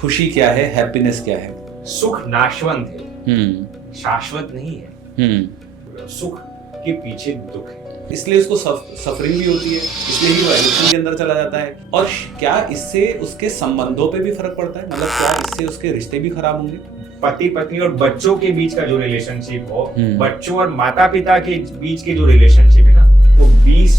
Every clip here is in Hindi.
खुशी क्या है, हैप्पीनेस क्या है? सुख नाशवंत है, शाश्वत नहीं है। सुख के पीछे दुख है, इसलिए उसको सफरिंग भी होती है, इसलिए ही वो एडिक्शन के अंदर चला जाता है। और क्या इससे उसके संबंधों पे भी फर्क पड़ता है? मतलब क्या इससे उसके रिश्ते भी खराब होंगे? पति पत्नी और बच्चों के बीच का जो रिलेशनशिप हो, बच्चों और माता पिता के बीच के जो रिलेशनशिप है ना, वो 20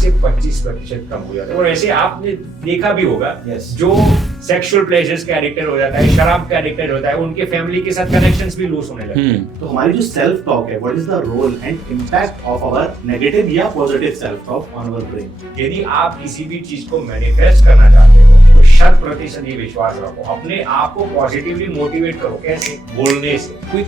से 25% कम हो जाता है। और ऐसे आपने देखा भी होगा, जो सेक्सुअल प्लेजर्स का एडिक्टेड हो जाता है, शराब का एडिक्टेड होता है, उनके फैमिली के साथ कनेक्शंस भी लूज होने लगते हैं। तो हमारी जो सेल्फ टॉक है, what is the role and impact of our negative या positive self talk on our brain? यदि आप किसी भी चीज को मैनिफेस्ट करना चाहते हो तो 100% ये विश्वास रखो, अपने आप को पॉजिटिवली मोटिवेट करो। कैसे? बोलने से। क्विक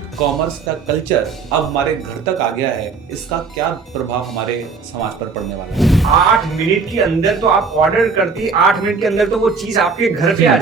कॉमर्स का कल्चर अब हमारे घर तक आ गया है, इसका क्या प्रभाव हमारे समाज पर पड़ने वाला है? 8 मिनट के अंदर तो आप ऑर्डर करती, 8 मिनट के अंदर तो वो चीज आपके घर पे आ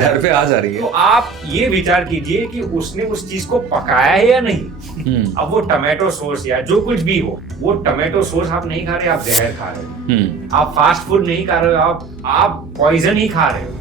जा रही है। तो आप ये विचार कीजिए कि उसने उस चीज को पकाया है या नहीं। अब वो टमाटो सॉस या जो कुछ भी हो, वो टमाटो सॉस आप नहीं खा रहे, आप जहर खा रहे हो। आप फास्ट फूड नहीं खा रहे हो, आप पॉइजन ही खा रहे हो।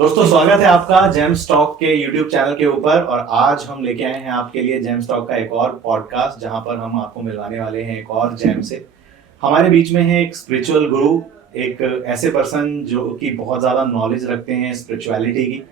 दोस्तों, स्वागत है आपका जेम्स टॉक के यूट्यूब चैनल के ऊपर। और आज हम लेके आए हैं आपके लिए जेम्स टॉक का एक और पॉडकास्ट, जहां पर हम आपको मिलवाने वाले हैं एक और जेम से। हमारे बीच में है एक स्पिरिचुअल गुरु, एक ऐसे पर्सन जो कि बहुत ज़्यादा नॉलेज रखते हैं स्पिरिचुअलिटी की,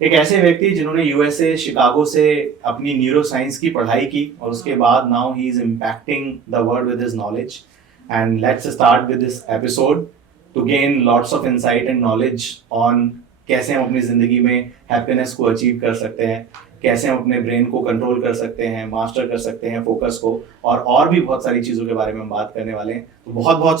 एक ऐसे व्यक्ति जिन्होंने यूएसए शिकागो से अपनी न्यूरो साइंस की पढ़ाई की और उसके बाद now he is impacting the world with his knowledge. And let's start with this episode to gain lots of insight and knowledge on कैसे हम अपनी ज़िंदगी में हैप्पीनेस को अचीव कर सकते हैं, कैसे हम अपने ब्रेन को कंट्रोल कर सकते हैं, मास्टर कर सकते हैं फोकस को, और भी बहुत सारी चीज़ों के बारे में हम बात करने वाले हैं। तो बहुत बहुत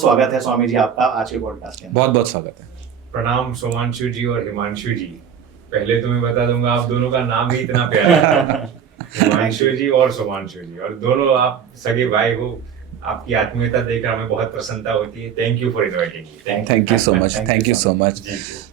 स्वागत है स्वामी जी आपका आज के पॉडकास्ट में। बहुत बहुत स्वागत है। प्रणाम सोमांशु जी और हिमांशु जी। पहले तो मैं बता दूंगा, आप दोनों का नाम ही इतना प्यारा है, हिमांशु जी और सोमांशु जी, और दोनों आप सगे भाई हो। आपकी आत्मीयता देखकर हमें बहुत प्रसन्नता होती है। Thank you for inviting me. Thank you so much, thank you so much.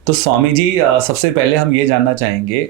तो स्वामी जी, सबसे पहले हम ये जानना चाहेंगे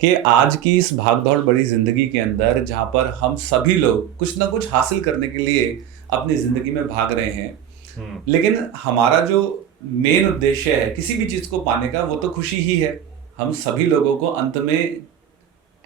कि आज की इस भागदौड़ बड़ी जिंदगी के अंदर, जहाँ पर हम सभी लोग कुछ ना कुछ हासिल करने के लिए अपनी जिंदगी में भाग रहे हैं, लेकिन हमारा जो मेन उद्देश्य है किसी भी चीज को पाने का, वो तो खुशी ही है। हम सभी लोगों को अंत में,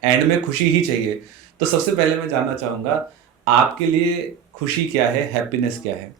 एंड में खुशी ही चाहिए। तो सबसे पहले मैं जानना चाहूंगा, आपके लिए खुशी क्या है, हैप्पीनेस क्या है?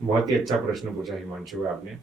बहुत ही अच्छा प्रश्न पूछा हिमांशु आपने।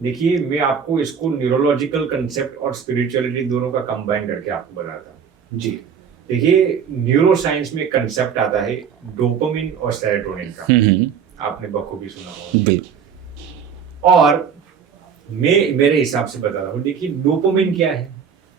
देखिए, मैं आपको इसको न्यूरोलॉजिकल कंसेप्ट और स्पिरिचुअलिटी दोनों का कंबाइन करके आपको बताता हूँ जी। देखिए, न्यूरो साइंस में कंसेप्ट आता है डोपामिन और सेरोटोनिन का। आपने बखूबी सुना होगा। बिल्कुल। और मैं मेरे हिसाब से बता रहा हूँ। देखिए, डोपामिन क्या है?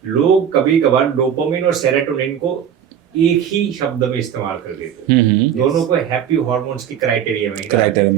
लोग कभी कभार डोपामिन और सेरोटोनिन को एक ही शब्द में इस्तेमाल कर देते हैं। दोनों को हैप्पी हार्मोन्स की क्राइटेरिया में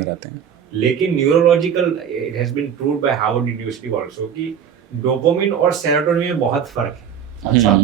रहते हैं। लेकिन neurological it has been proved by Harvard University also कि डोपामिन और सेरोटोनिन में बहुत फर्क है। अच्छा,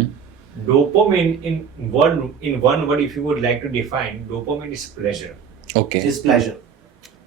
dopamine in one word if you would like to define, dopamine is pleasure. Okay. Is pleasure.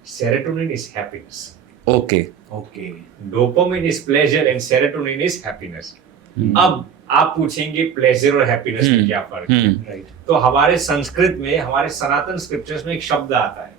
Serotonin is happiness. Okay. Okay. Dopamine is pleasure and serotonin is happiness. अब आप पूछेंगे प्लेजर और हैप्पीनेस में क्या फर्क है? राइट। तो हमारे संस्कृत में, हमारे सनातन स्क्रिप्चर्स में एक शब्द आता है,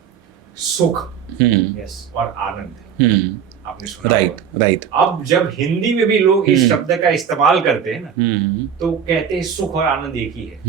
सुख और आनंद। आपने सुना? राइट। अब जब हिंदी में भी लोग इस शब्द का इस्तेमाल करते हैं ना, तो कहते हैं सुख और आनंद एक ही है।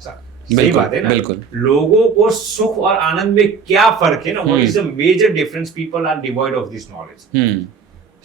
सही बात है ना? बिल्कुल। लोगों को सुख और आनंद में क्या फर्क है ना, what is the major difference? People are devoid of this knowledge.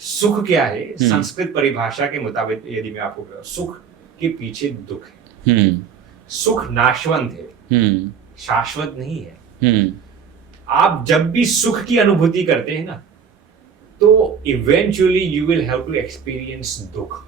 सुख क्या है? संस्कृत परिभाषा के मुताबिक यदि मैं आपको कहूं, सुख के पीछे दुख है। सुख नाशवंत है, शाश्वत नहीं है। आप जब भी सुख की अनुभूति करते हैं ना, तो eventually you will have to experience दुख।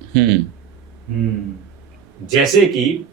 जैसे कि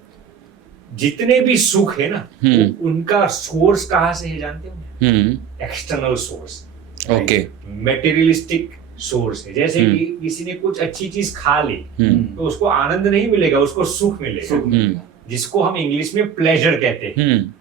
जितने भी सुख है ना, उनका सोर्स कहां से है जानते हो? External source. Okay. Materialistic source है। जैसे कि किसी ने कुछ अच्छी चीज खा ली, तो उसको आनंद नहीं मिलेगा, उसको सुख मिलेगा, जिसको हम इंग्लिश में प्लेजर कहते हैं।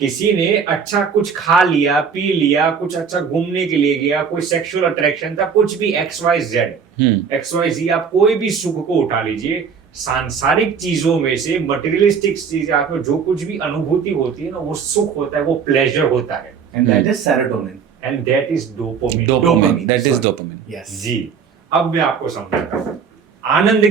किसी ने अच्छा कुछ खा लिया, पी लिया, कुछ अच्छा घूमने के लिए गया, कोई सेक्सुअल अट्रैक्शन था, कुछ भी XYZ, आप कोई भी सुख को उठा लीजिए, सांसारिक चीजों में से, मटेरियलिस्टिक चीज, आपको जो कुछ भी अनुभूति होती है ना, वो सुख होता है, वो प्लेजर होता है। and that is serotonin. and that is dopamine. Dopamine. That is sorry. dopamine. Yes. जी, अब मैं आपको समझाता हूँ। आनंद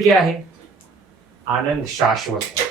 क्या है? आनंद शाश्वत है।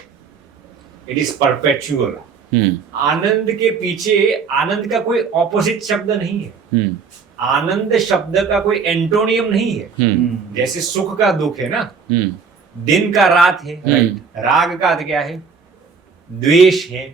It is perpetual. आनंद के पीछे आनंद का कोई ऑपोजिट शब्द नहीं है। आनंद शब्द का कोई एंटोनियम नहीं है। जैसे सुख का दुख है ना, दिन का रात है, राग का क्या है, द्वेष है।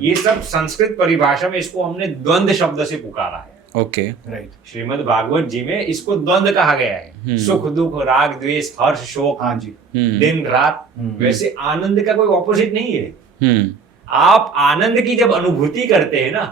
ये सब संस्कृत परिभाषा में इसको हमने द्वंद्व शब्द से पुकारा है। Okay, right. श्रीमद् भागवत जी में इसको द्वंद्व कहा गया है। सुख दुख, राग द्वेष, हर्ष शोक, हाँ जी। दिन रात। वैसे आनंद का कोई ऑपोजिट नहीं है। आप आनंद की जब अनुभूति करते हैं ना,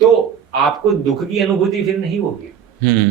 तो आपको दुख की अनुभूति फिर नहीं होगी,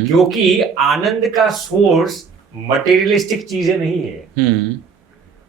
क्योंकि आनंद का सोर्स मटेरियलिस्टिक चीजें नहीं है।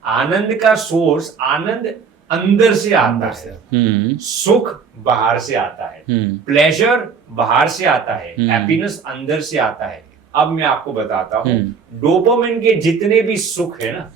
आनंद का सोर्स, आनंद अंदर से आता है। सुख बाहर से आता है, प्लेजर बाहर से आता है, हैप्पीनेस अंदर से आता है। अब मैं आपको बताता हूँ, डोपामिन के जितने भी सुख है ना,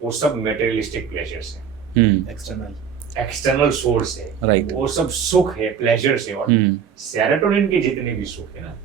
वो सब मटेरियलिस्टिक प्लेजर्स है, एक्सटर्नल सोर्स है। राइट। वो सब सुख है, प्लेजर्स है। और सेरोटोनिन के जितने भी सुख है ना,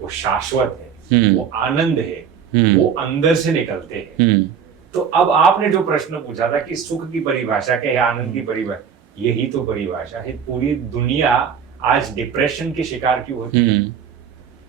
वो शाश्वत है, वो आनंद है, वो अंदर से निकलते हैं। तो अब आपने जो प्रश्न पूछा था कि सुख की परिभाषा क्या है, आनंद की परिभाषा, यही तो परिभाषा है। पूरी दुनिया आज डिप्रेशन के शिकार क्यों होती है?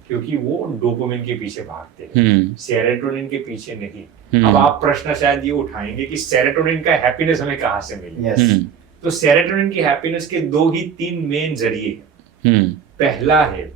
क्योंकि वो डोपामिन के पीछे भागते हैं, सेरोटोनिन के पीछे नहीं। अब आप प्रश्न शायद ये उठाएंगे कि सेरोटोनिन का हैप्पीनेस हमें कहाँ से मिले? तो सेरोटोनिन की हैप्पीनेस के 2 ही 3 मेन जरिए हैं। पहला है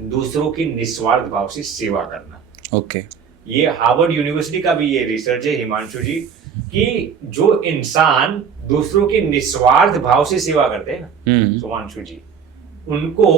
दूसरों की निस्वार्थ भाव से सेवा करना। ओके। ये हार्वर्ड यूनिवर्सिटी का भी ये रिसर्च है, हिमांशु जी, कि जो इंसान दूसरों की निस्वार्थ भाव से सेवा करते हैं ना, सुमांशु जी, उनको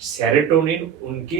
सेरोटोनिन, उनके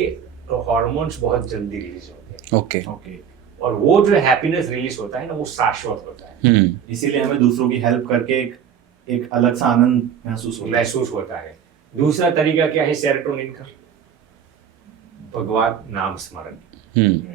हार्मोन्स बहुत जल्दी रिलीज होते हैं। ओके। और वो जो हैप्पीनेस रिलीज होता है ना, वो शाश्वत होता है। इसीलिए हमें दूसरों की हेल्प करके एक अलग सा आनंद महसूस होता है। दूसरा तरीका क्या है सेरोटोनिन का? भगवान नाम स्मरण।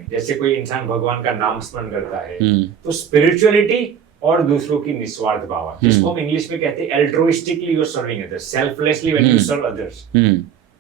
जैसे कोई इंसान भगवान का नाम स्मरण करता है, तो स्पिरिचुअलिटी और दूसरों की निस्वार्थ भाव, जिसको हम इंग्लिश में कहते हैं altruistically you are serving others, selflessly when you serve others,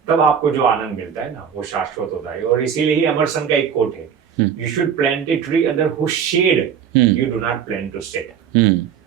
तब आपको जो आनंद मिलता है ना, वो शाश्वत होता है। और इसीलिए ही अमरसन का एक कोट है, you should plant a tree under whose shade you do not plan to sit.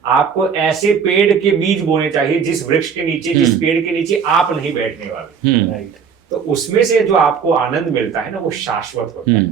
आपको ऐसे पेड़ के बीज बोने चाहिए जिस वृक्ष के नीचे, जिस पेड़ के नीचे आप नहीं बैठने वाले। राइट। तो उसमें से जो आपको आनंद मिलता है ना, वो शाश्वत होता है।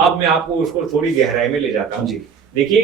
अब मैं आपको उसको थोड़ी गहराई में ले जाता हूँ। देखिए,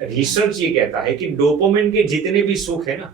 रिसर्च ये कहता है कि डोपामिन के जितने भी सुख है ना,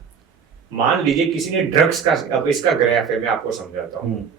मान लीजिए किसी ने ड्रग्स का, अब इसका ग्राफ है, मैं आपको समझाता हूँ।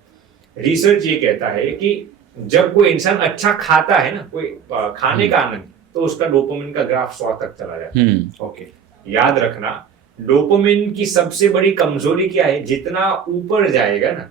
रिसर्च ये कहता है कि जब कोई इंसान अच्छा खाता है ना, कोई खाने का आनंद, तो उसका डोपामिन का ग्राफ 100 तक चला जाता है। ओके, याद रखना, डोपामिन की सबसे बड़ी कमजोरी क्या है? जितना ऊपर जाएगा ना,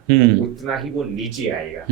उतना ही वो नीचे आएगा,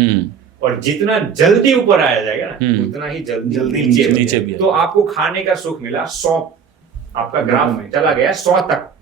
और जितना जल्दी ऊपर आया जाएगा ना, उतना ही जल्दी नीचे भी। तो आपको खाने का सुख मिला 100, आपका ग्राफ में चला गया 100 तक,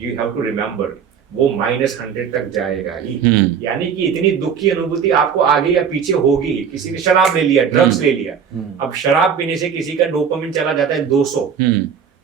यू हैव टू रिमेम्बर वो -100 तक जाएगा ही। यानी कि इतनी दुख की अनुभूति आपको आगे या पीछे होगी। किसी ने शराब ले लिया, ड्रग्स ले लिया, अब शराब पीने से किसी का डोपामिन चला जाता है 200,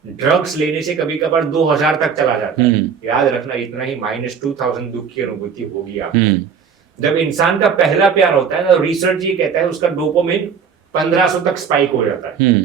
ड्रग्स लेने से कभी कभार 2000 तक चला जाता है। याद रखना, इतना ही -2000 दुख की अनुभूति होगी आपको। जब इंसान का पहला प्यार होता है ना, रिसर्च ये कहता है उसका डोपामिन 1500 तक स्पाइक हो जाता है।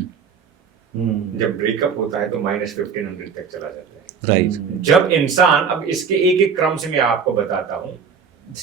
जब ब्रेकअप होता है तो -1500 तक चला जाता है। राइट। जब इंसान, अब इसके एक एक क्रम से मैं आपको बताता हूँ,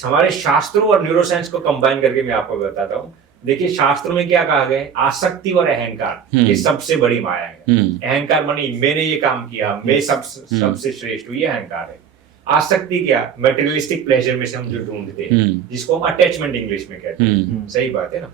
हमारे शास्त्रों और न्यूरोसाइंस को कंबाइन करके मैं आपको बताता हूँ। देखिए, शास्त्रों में क्या कहा गया है? आसक्ति और अहंकार ये सबसे बड़ी माया है। अहंकार मानी मैंने ये काम किया, मैं सबसे श्रेष्ठ हूँ, ये अहंकार है। आसक्ति क्या? मटेरियलिस्टिक प्लेजर में से हम जो ढूंढते हैं, जिसको हम अटैचमेंट इंग्लिश में कहते हैं। सही बात है ना?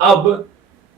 अब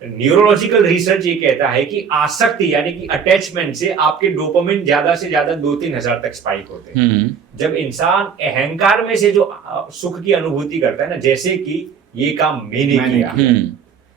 न्यूरोलॉजिकल रिसर्च ये कहता है कि आसक्ति यानी कि अटैचमेंट से आपके डोपामिन ज्यादा से ज्यादा 2-3 हजार तक स्पाइक होते हैं। जब इंसान अहंकार में से जो सुख की अनुभूति करता है ना, जैसे कि ये काम मैंने किया,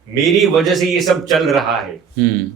मेरी वजह से ये सब चल रहा है,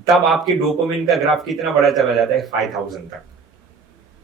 तब आपके डोपामिन का ग्राफ कितना बड़ा चला जाता है? 5000 तक।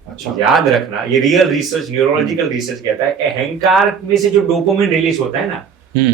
अच्छा, याद रखना, ये रियल रिसर्च, न्यूरोलॉजिकल रिसर्च कहता है अहंकार में से जो डोपामिन रिलीज होता है ना,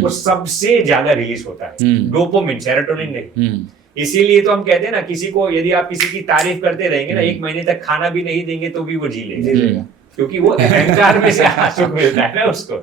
वो सबसे ज्यादा रिलीज होता है, डोपामिन, सेरोटोनिन नहीं। इसीलिए तो हम कहते हैं ना, किसी को यदि आप किसी की तारीफ करते रहेंगे ना, 1 महीने तक खाना भी नहीं देंगे तो भी वो जी लेगा। क्योंकि वो अहंकार में से सुख मिलता है ना उसको।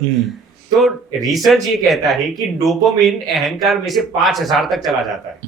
तो रिसर्च ये कहता है कि डोपामिन अहंकार में से 5000 तक चला जाता है।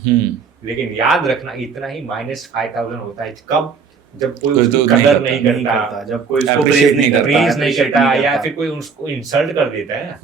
लेकिन याद रखना इतना ही -5000 होता है कब, जब कोई उसकी कदर नहीं करता, जब कोई उसको प्रेज नहीं करता या फिर कोई उसको इंसल्ट कर देता है ना,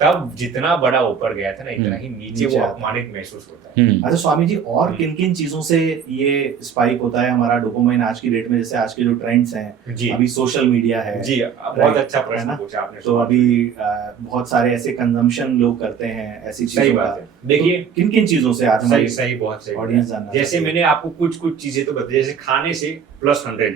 तब जितना बड़ा ऊपर गया था ना इतना ही नीचे वो अपमानित महसूस होता है। अच्छा स्वामी जी, और किन किन चीजों से ये स्पाइक होता है हमारा डोपामाइन आज की डेट में? जैसे आज के जो ट्रेंड्स हैं जी, अभी सोशल मीडिया है जी, बहुत अच्छा प्रश्न पूछा आपने। तो अभी बहुत सारे ऐसे कंजम्पशन लोग करते हैं ऐसी चीजों का। देखिए किन किन चीजों से आज हमारी सही बहुत सही ऑडियंस जानना, जैसे मैंने आपको कुछ चीजें तो बताई, जैसे खाने से +100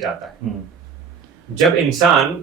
जाता है। जब इंसान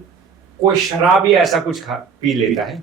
कोई शराब या ऐसा कुछ पी लेता है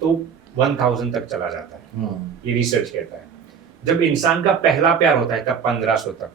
तो 1000 तक चला जाता है, ये रिसर्च कहता है। जब इंसान का पहला प्यार होता है तब 1500 तक।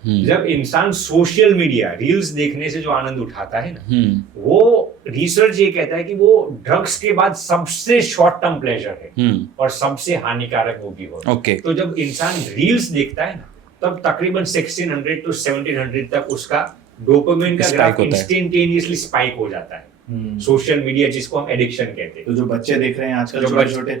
जब इंसान सोशल मीडिया रील्स देखने से जो आनंद उठाता है ना, वो रिसर्च ये कहता है कि वो ड्रग्स के बाद सबसे शॉर्ट टर्म प्लेजर है और सबसे हानिकारक वो भी होता है। तो जब इंसान रील्स देखता है ना, तब तकरीबन 1600 to 1700 तक उसका डोपामिन का ग्राफ इंस्टेंटेनियसली स्पाइक हो जाता है। सोशल मीडिया जिसको हम एडिक्शन कहते हैं। तो जो बच्चे देख रहे हैं आजकल छोटे-छोटे,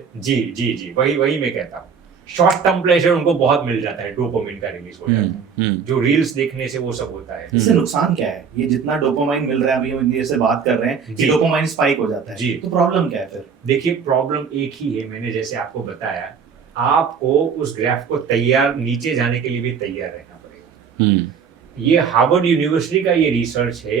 जी वही मैं कहता हूँ, शॉर्ट टर्म प्लेजर उनको बहुत मिल जाता है, डोपामिन का रिलीज हो जाता है, जो रील्स देखने से वो सब होता है। इससे नुकसान क्या है? ये जितना डोपामाइन मिल रहा है, अभी हम जैसे बात कर रहे हैं कि डोपामाइन स्पाइक हो जाता है जी, तो प्रॉब्लम क्या है फिर? देखिए प्रॉब्लम एक ही है, मैंने जैसे आपको बताया, आपको उस ग्राफ को तैयार नीचे जाने के लिए भी तैयार रहना पड़ेगा। ये हार्वर्ड यूनिवर्सिटी का ये रिसर्च है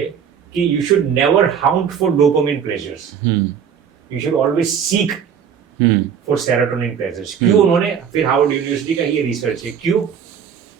कि you should never haunt for dopamine pleasures, you should always seek for serotonin pleasures. क्यों? उन्होंने फिर हार्वर्ड यूनिवर्सिटी का ये रिसर्च है, क्यों?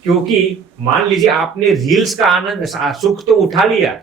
क्योंकि मान लीजिए आपने रील्स का आनंद सुख तो उठा लिया,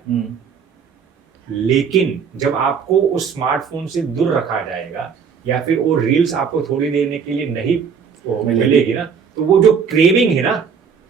लेकिन जब आपको उस स्मार्टफोन से दूर रखा जाएगा या फिर वो रील्स आपको थोड़ी देर के लिए नहीं मिलेगी ना, तो वो जो क्रेविंग है ना,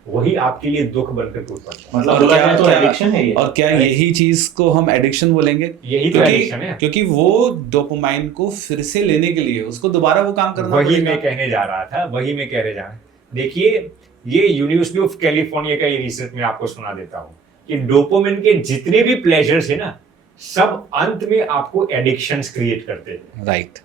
वही आपके लिए दुख बनकर टूट पड़ता है। मतलब तो एडिक्शन है ये। और क्या यही चीज को हम एडिक्शन बोलेंगे? यही तो एडिक्शन है, क्योंकि वो डोपामाइन को फिर से लेने के लिए उसको दोबारा वो काम करना वही मैं कहने जा रहा था, वही मैं कहने जा रहा। देखिए ये यूनिवर्सिटी ऑफ कैलिफोर्निया का ये रिसर्च मैं आपको सुना देता हूँ कि डोपामिन के जितने भी प्लेजर्स है ना, सब अंत में आपको एडिक्शंस क्रिएट करते हैं। राइट।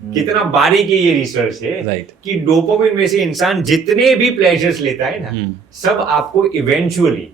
कितना बारीक ये रिसर्च है कि डोपामिन में से इंसान जितने भी प्लेजर्स लेता है ना, सब आपको इवेंचुअली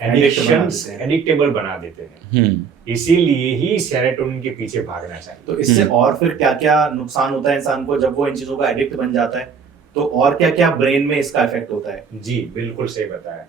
एडिक्टेबल बना देते हैं। इसीलिए ही सेरोटोनिन के पीछे भागना चाहिए। तो इससे और फिर क्या क्या नुकसान होता है इंसान को जब वो इन चीजों का एडिक्ट बन जाता है? तो और क्या क्या ब्रेन में इसका इफेक्ट होता है? जी बिल्कुल सही बताया।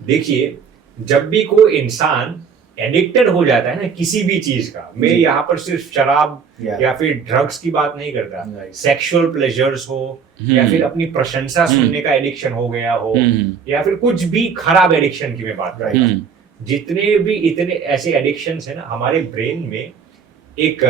देखिए जब भी कोई इंसान एडिक्टेड हो जाता है ना किसी भी चीज का, मैं यहाँ पर सिर्फ शराब या फिर ड्रग्स की बात नहीं करता, सेक्सुअल प्लेजर्स हो या फिर अपनी प्रशंसा सुनने का एडिक्शन हो गया हो या फिर कुछ भी खराब एडिक्शन की मैं बात कर रहा हूँ, जितने भी इतने ऐसे एडिक्शंस है ना, हमारे ब्रेन में एक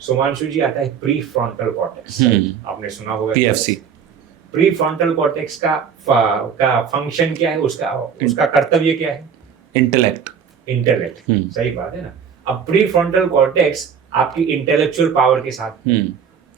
सोमांशु जी आता है प्री फ्रंटल कॉर्टेक्स, आपने सुना होगा PFC। प्री फ्रंटल कॉर्टेक्स का फंक्शन क्या है, उसका कर्तव्य क्या है? इंटेलेक्ट। सही बात है ना। अब प्री फ्रंटल कॉर्टेक्स आपकी इंटेलेक्चुअल पावर के साथ,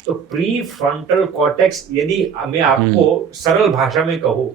तो प्री फ्रंटल कॉर्टेक्स यदि मैं आपको सरल भाषा में कहूँ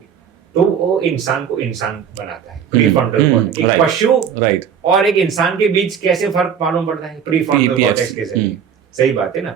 तो वो इंसान को इंसान बनाता है। प्री फ्रंटल कॉर्टेक्स एक पशु और एक इंसान के बीच कैसे फर्क मालूम पड़ता है? प्री फ्रंटल कॉर्टेक्स के जरिए। सही बात है ना।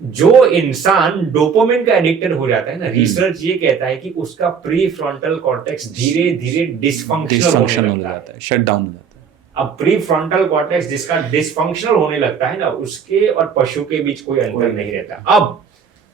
जो इंसान डोपामिन का एडिक्टेड हो जाता है ना, रिसर्च ये कहता है कि उसका प्री फ्रंटल कॉर्टेक्स धीरे धीरे डिसफंक्शनल हो जाता है, शट डाउन हो जाता है। अब प्री फ्रंटल कॉर्टेक्स जिसका डिसफंक्शनल होने लगता है ना, उसके और पशु के बीच कोई अंतर नहीं रहता। अब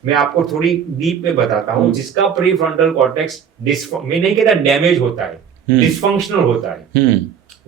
मैं आपको थोड़ी डीप में बताता हूँ, जिसका प्री फ्रंटल कॉर्टेक्स मैं नहीं कहता डैमेज होता है, डिसफंक्शनल होता है,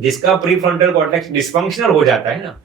जिसका प्री फ्रंटल कॉर्टेक्स डिसफंक्शनल हो जाता है ना,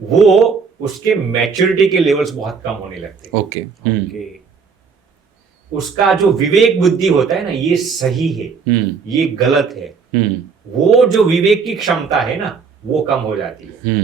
वो उसके मैच्योरिटी के लेवल्स बहुत कम होने लगते हैं। ओके। उसका जो विवेक बुद्धि होता है ना, ये सही है, ये गलत है, वो जो विवेक की क्षमता है ना, वो कम हो जाती है।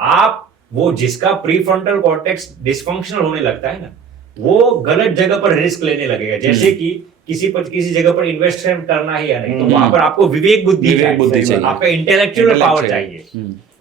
आप वो जिसका प्री फ्रंटल कॉर्टेक्स डिसफंक्शनल होने लगता है ना, वो गलत जगह पर रिस्क लेने लगेगा। जैसे कि किसी जगह पर इन्वेस्टमेंट करना है या नहीं, तो वहां पर आपको विवेक बुद्धि चाहिए, आपका इंटेलेक्चुअल पावर चाहिए,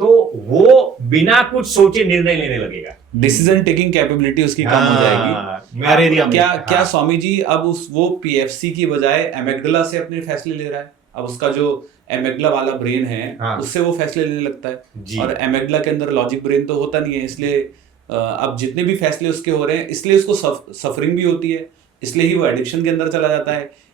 तो वो बिना कुछ सोचे निर्णय लेने लगेगा। डिसीजन टेकिंग कैपेबिलिटी उसकी कम हो जाएगी। क्या स्वामी जी अब वो PFC की बजाय एमिग्डाला से अपने फैसले ले रहा है? अब उसका जो एमेग्डला वाला ब्रेन है हाँ। उससे वो फैसले लेने लगता है, जी। और एमेग्डला के अंदर लॉजिक ब्रेन तो होता नहीं है, इसलिए अब जितने भी फैसले उसके हो रहे हैं इसलिए उसको सफरिंग भी होती है, इसलिए ही वो एडिक्शन के अंदर चला जाता है।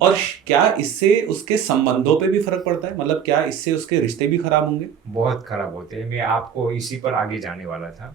और क्या इससे उसके संबंधों पे भी फर्क पड़ता है, मतलब क्या इससे उसके रिश्ते भी खराब होंगे? बहुत खराब होते हैं, मैं आपको इसी पर आगे जाने वाला था।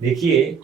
देखिए,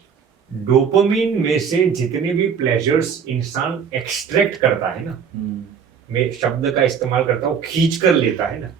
डोपामिन में से जितने भी प्लेजर्स इंसान एक्सट्रैक्ट करता है ना, मैं शब्द का इस्तेमाल करता हूँ, खींच कर लेता है ना,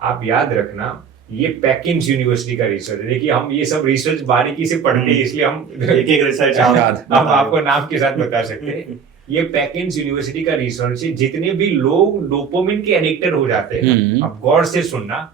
आप याद रखना ये पैकिंस यूनिवर्सिटी का रिसर्च है। देखिए, हम ये सब रिसर्च बारीकी से पढ़ते हैं, इसलिए हम एक रिसर्च हम आपको नाम के साथ बता सकते हैं। ये पैकिंस यूनिवर्सिटी का रिसर्च है। जितने भी लोग डोपामिन के एडिक्टेड हो जाते हैं, आप गौर से सुनना,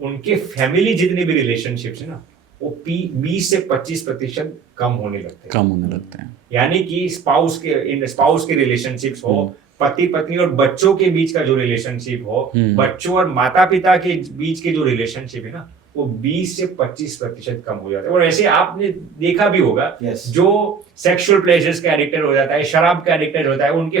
उनके फैमिली जितने भी रिलेशनशिप्स है ना, वो 20 से 25% कम होने लगते हैं। यानी कि स्पाउस के रिलेशनशिप्स हो, पति पत्नी और बच्चों के बीच का जो रिलेशनशिप हो, बच्चों और माता पिता के बीच के जो रिलेशनशिप है ना, वो 20 से 25% कम हो जाता है। और ऐसे आपने देखा भी होगा, जो सेक्सुअल प्लेजर्स का एडिक्टेड हो जाता है, शराब का एडिक्टेड होता है, उनके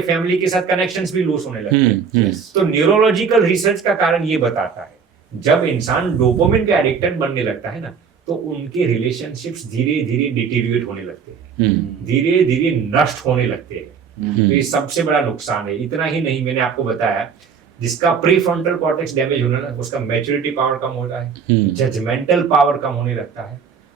फैमिली के साथ कनेक्शंस भी लूज होने लगते हैं। तो न्यूरोलॉजिकल रिसर्च का कारण ये बताता है, जब इंसान डोपामिन का एडिक्टेड बनने लगता है ना, तो उनके रिलेशनशिप्स धीरे धीरे डिटीरिएट होने लगते हैं, धीरे धीरे नष्ट होने लगते हैं। तो ये सबसे बड़ा नुकसान है। इतना ही नहीं, मैंने आपको बताया, जिसका प्रीफ्रंटल कॉर्टेक्स डैमेज होना ना, उसका मैच्योरिटी पावर कम होता है, जजमेंटल पावर कम होने लगता है,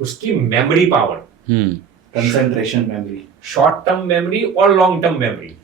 उसकी memory power, concentration memory, short term memory और लॉन्ग टर्म मेमोरी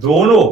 दोनों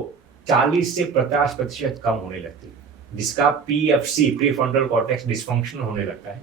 40 से 50% कम होने लगती है। जिसका पीएफसी, प्रीफ्रंटल कॉर्टेक्स डिसफंक्शन होने लगता है,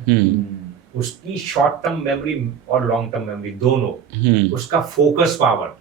उसकी शॉर्ट टर्म मेमोरी और लॉन्ग टर्म मेमोरी दोनों, उसका फोकस पावर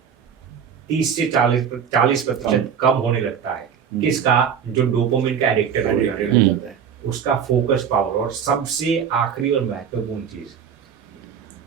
30 से 40% कम होने लगता है। किसका? जो डोपामिन का एडिक्टेड हो जाता है, उसका फोकस पावर। और सबसे आखिरी और महत्वपूर्ण चीज,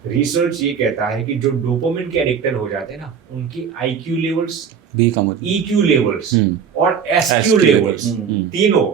रिसर्च ये कहता है कि जो डोपामिन के एडिक्टेड हो जाते हैं ना, उनकी आईक्यू लेवल्स भी कम होती है, ईक्यू लेवल्स और एसक्यू लेवल्स, तीनों,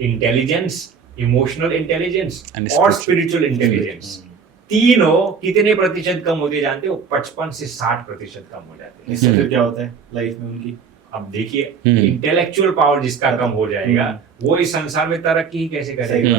इंटेलिजेंस, इमोशनल इंटेलिजेंस और स्पिरिचुअल इंटेलिजेंस, तीनों कितने प्रतिशत कम होते जानते हो? 55 से 60% कम हो जाते हैं। इससे फिर क्या होता है लाइफ में उनकी? अब देखिए, इंटेलेक्चुअल पावर जिसका कम हो जाएगा, वो इस संसार में तरक्की ही कैसे करेगा?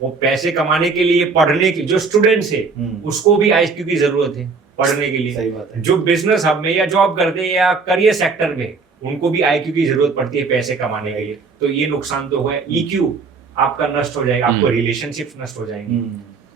वो पैसे कमाने के लिए, पढ़ने की, जो स्टूडेंट्स है उसको भी आईक्यू की जरूरत है पढ़ने के लिए। सही बात है। जो बिजनेस हब में या जॉब करते हैं या करियर सेक्टर में, उनको भी आईक्यू की जरूरत पड़ती है पैसे कमाने के लिए। तो ये नुकसान तो हुआ। ईक्यू आपका नष्ट हो जाएगा, आपको रिलेशनशिप्स नष्ट हो जाएंगे,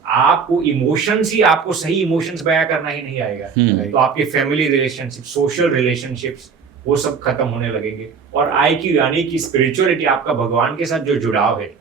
आपको इमोशंस ही, आपको सही इमोशंस बयां करना ही नहीं आएगा, तो आपके फैमिली रिलेशनशिप, सोशल रिलेशनशिप्स, वो सब खत्म होने लगेंगे। और आईक्यू यानी कि स्पिरिचुअलिटी, आपका भगवान के साथ जो जुड़ाव है,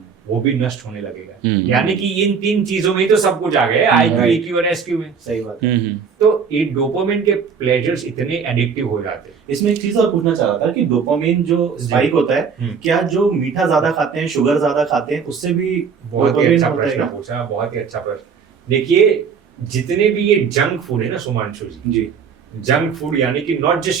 वो भी नष्ट होने लगेगा। यानी कि इन 3 चीजों में ही तो सब कुछ आ गया, आईक्यू, ईक्यू और एसक्यू में। सही बात है। तो ये डोपामिन के प्लेजर्स इतने एडिक्टिव हो जाते हैं। इसमें एक चीज और पूछना चाह रहा था कि डोपामिन जो स्पाइक होता है, क्या जो मीठा ज्यादा खाते हैं, शुगर ज्यादा खाते हैं, उससे भी बहुत ही अच्छा प्रश्न पूछा, बहुत ही अच्छा प्रश्न। देखिए, जितने भी ये जंक फूड है ना सुमांशु जी, जंक फूड यानी कि not just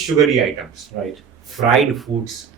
sugary items, right, fried foods,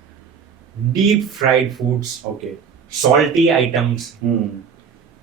deep fried foods, okay, salty items,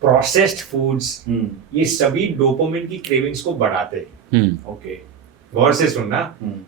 processed foods, ये सभी डोपामिन की क्रेविंग्स को बढ़ाते हैं। ओके, गौर से सुनना,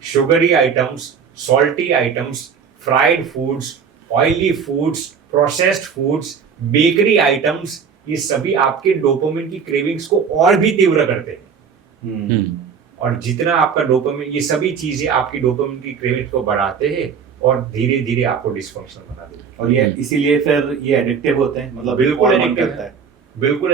sugary items, salty items, fried foods, oily foods, processed foods, bakery items, ये सभी आपके डोपामिन की क्रेविंग्स को और भी तीव्र करते हैं। और जितना आपका डोपामिन, ये सभी चीजें आपकी डोपामिन की क्रेविंग्स को बढ़ाते हैं और धीरे धीरे आपको डिसफंक्शन बना देते हैं। और ये इसीलिए फिर ये एडिक्टिव होते हैं, मतलब बिल्कुल एडिक्टिव है, बिल्कुल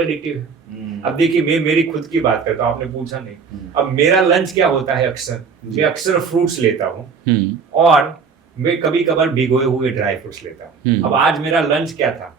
एडिक्टिव है। अब देखिए, मैं मेरी खुद की बात करता हूँ, आपने पूछा नहीं। अब मेरा लंच क्या होता है, अक्सर मैं अक्सर फ्रूट्स लेता हूँ और मैं कभी कभार भिगोए हुए ड्राई फ्रूट्स लेता हूँ। अब आज मेरा लंच क्या था,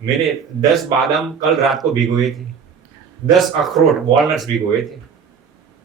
मैंने 10 बादाम कल रात को भिगोए थे, 10 अखरोट वॉलनट्स भिगोए थे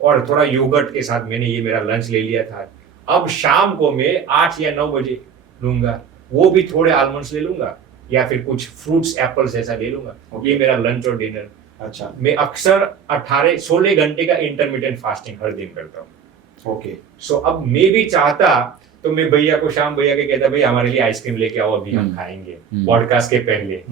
और थोड़ा योगर्ट के साथ मैंने ये मेरा लंच ले लिया था। अब शाम को मैं 8 या 9 बजे लूंगा, वो भी थोड़े आलमंड्स ले लूंगा या फिर कुछ फ्रूट्स, एप्पल्स ऐसा ले लूंगा। ये मेरा लंच और डिनर। अच्छा, मैं अक्सर 16 घंटे का इंटरमिटेंट फास्टिंग हर दिन करता हूँ। ओके, सो अब मैं भी चाहता तो मैं भैया को, शाम भैया के कहता, भैया हमारे लिए आइसक्रीम लेके आओ, अभी हम खाएंगे पॉडकास्ट के पहले।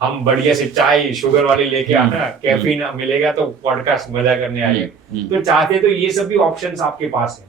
हम बढ़िया से चाय शुगर वाली लेके आना, कैफीन मिलेगा तो पॉडकास्ट मजा करने आएंगे। तो चाहते तो ये सभी ऑप्शंस आपके पास है,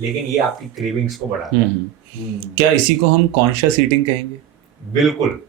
लेकिन ये आपकी क्रेविंग्स को बढ़ाता है। क्या इसी को हम कॉन्शियस ईटिंग कहेंगे? बिल्कुल।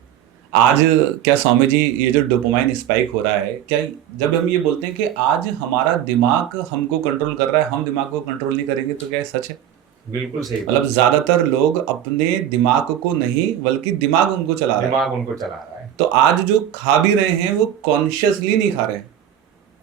आज क्या स्वामी जी ये जो डोपामाइन स्पाइक हो रहा है, क्या जब हम ये बोलते हैं कि आज हमारा दिमाग हमको कंट्रोल कर रहा है, हम दिमाग को कंट्रोल नहीं करेंगे, तो क्या ये सच है? बिल्कुल सही बात। मतलब ज्यादातर लोग अपने दिमाग को नहीं बल्कि दिमाग उनको चला रहा है। दिमाग उनको चला रहा है। तो आज जो खा भी रहे हैं वो कॉन्शियसली नहीं खा रहे हैं,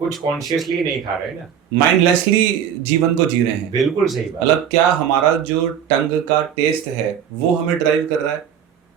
कुछ कॉन्शियसली नहीं खा रहे ना, माइंडलेसली जीवन को जी रहे हैं। बिल्कुल सही बात। मतलब क्या हमारा जो टंग का टेस्ट है वो हमें ड्राइव कर रहा है,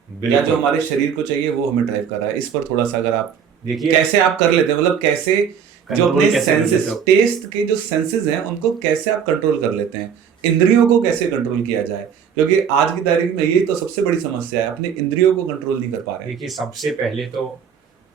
या बिल्कुल। जो हमारे शरीर को चाहिए वो हमें ड्राइव कर रहा है? इस पर थोड़ा सा अगर आप देखिए कैसे आप कर लेते हैं, मतलब कैसे जो Control अपने कैसे कर सेंसेस, लेते हो? टेस्ट के जो सेंसेस हैं उनको कैसे आप कंट्रोल कर लेते हैं, इंद्रियों को कैसे कंट्रोल किया जाए? क्योंकि आज की तारीख में यही तो सबसे बड़ी समस्या है, अपने इंद्रियों को कंट्रोल नहीं कर पा रहे हैं। देखिए, सबसे पहले तो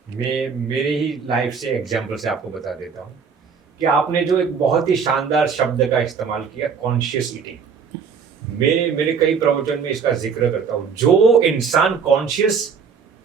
मैं मेरे ही लाइफ से एग्जांपल से आपको बता देता हूँ कि आपने जो एक बहुत ही शानदार शब्द का इस्तेमाल किया, कॉन्शियस ईटिंग, मेरे कई प्रवचन में इसका जिक्र करता हूँ। जो इंसान कॉन्शियस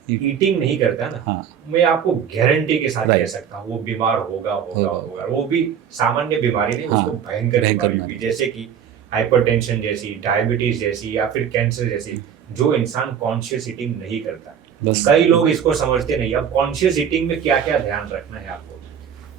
ईटिंग नहीं करता ना, हाँ, मैं आपको गारंटी के साथ कह Right. सकता हूँ वो बीमार होगा होगा होगा। होगा। वो भी सामान्य बीमारी नहीं, हाँ, उसको भयंकर भयंकर बीमारी बीमारी। होगी, जैसे कि हाइपरटेंशन जैसी, डायबिटीज जैसी, या फिर कैंसर जैसी, जो इंसान कॉन्शियस ईटिंग नहीं करता। बस कई लोग इसको समझते नहीं। अब कॉन्शियस ईटिंग में क्या क्या ध्यान रखना है आपको,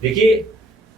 देखिए,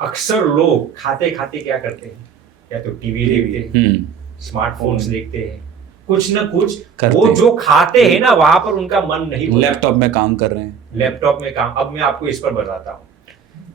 अक्सर लोग खाते खाते क्या करते हैं, या तो टीवी देखते हैं, स्मार्टफोन्स देखते हैं, कुछ ना कुछ करते वो हैं। जो खाते हैं ना वहां पर उनका मन नहीं होता। लैपटॉप में काम कर रहे हैं। लैपटॉप में काम। अब मैं आपको इस पर बताता हूँ,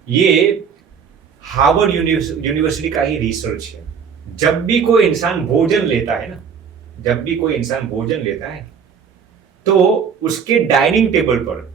ये हार्वर्ड यूनिवर्सिटी का ही रिसर्च है। जब भी कोई इंसान भोजन लेता है ना, जब भी कोई इंसान भोजन लेता है तो उसके डाइनिंग टेबल पर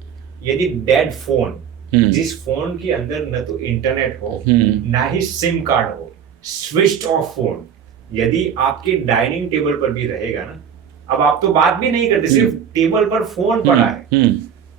यदि डेड फोन, जिस फोन के अंदर न तो इंटरनेट हो ना ही सिम कार्ड हो, स्विच्ड ऑफ फोन यदि आपके डाइनिंग टेबल पर भी रहेगा ना, अब आप तो बात भी नहीं करते, सिर्फ टेबल पर फोन पड़ा है,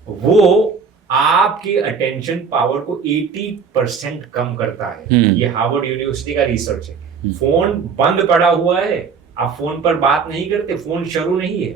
वो आपकी अटेंशन पावर को 80% कम करता है। ये हार्वर्ड यूनिवर्सिटी का रिसर्च है। फोन बंद पड़ा हुआ है, आप फोन पर बात नहीं करते, फोन शुरू नहीं है,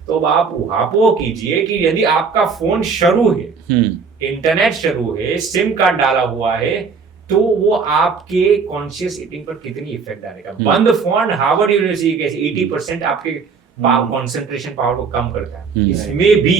तो अब आप वहां कीजिए कि यदि आपका फोन शुरू है, इंटरनेट शुरू है, सिम कार्ड डाला हुआ है, तो वो आपके कॉन्शियस ईटिंग पर कितनी इफेक्ट डालेगा। बंद फोन, हार्वर्ड यूनिवर्सिटी के 80% आपके कंसंट्रेशन पावर को कम करता है। इसमें भी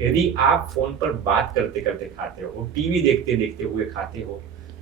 यदि आप फोन पर बात करते करते खाते हो, टीवी देखते देखते हुए खाते हो,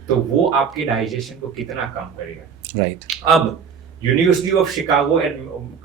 तो वो आपके डाइजेशन को कितना कम करेगा। राइट। अब यूनिवर्सिटी ऑफ शिकागो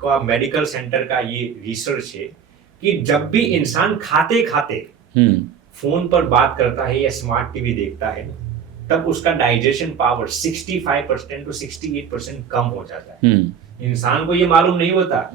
का मेडिकल सेंटर का ये रिसर्च है कि जब भी इंसान खाते खाते फोन पर बात करता है या स्मार्ट टीवी देखता है, तब उसका डाइजेशन पावर 65% to 68% कम हो जाता है। इंसान को ये मालूम नहीं होता।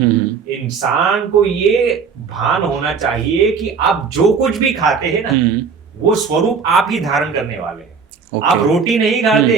इंसान को ये भान होना चाहिए कि आप जो कुछ भी खाते हैं ना, वो स्वरूप आप ही धारण करने वाले हैं। आप रोटी नहीं खाते,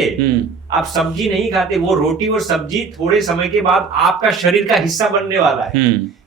आप सब्जी नहीं खाते, वो रोटी और सब्जी थोड़े समय के बाद आपका शरीर का हिस्सा बनने वाला है।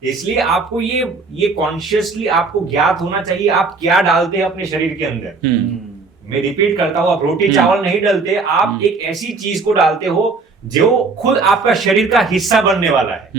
इसलिए आपको ये कॉन्शियसली आपको ज्ञात होना चाहिए आप क्या डालते हैं अपने शरीर के अंदर। मैं रिपीट करता हूं, आप रोटी चावल नहीं डालते, आप एक ऐसी चीज को डालते हो जो खुद आपका शरीर का हिस्सा बनने वाला है।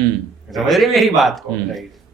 समझ रहे मेरी बात को?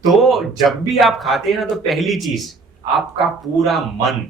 तो जब भी आप खाते हैं ना, तो पहली चीज आपका पूरा मन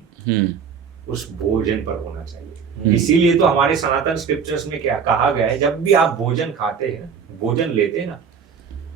उस भोजन पर होना चाहिए। इसीलिए तो हमारे सनातन स्क्रिप्चर्स में क्या कहा गया है, जब भी आप भोजन खाते हैं, भोजन लेते हैं ना,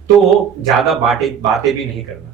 तो ज्यादा बातें भी नहीं करना।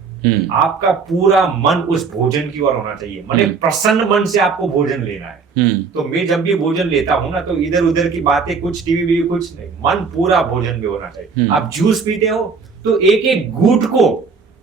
आपका पूरा मन उस भोजन की ओर होना चाहिए, माने प्रसन्न मन से आपको भोजन लेना है। तो मैं जब भी भोजन लेता हूं ना, तो इधर उधर की बातें, कुछ टीवी भी कुछ नहीं, मन पूरा भोजन में होना चाहिए। आप जूस पीते हो तो एक एक घूंट को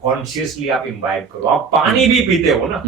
कॉन्शियसली आप इम्बाइब करो। आप पानी भी पीते हो ना,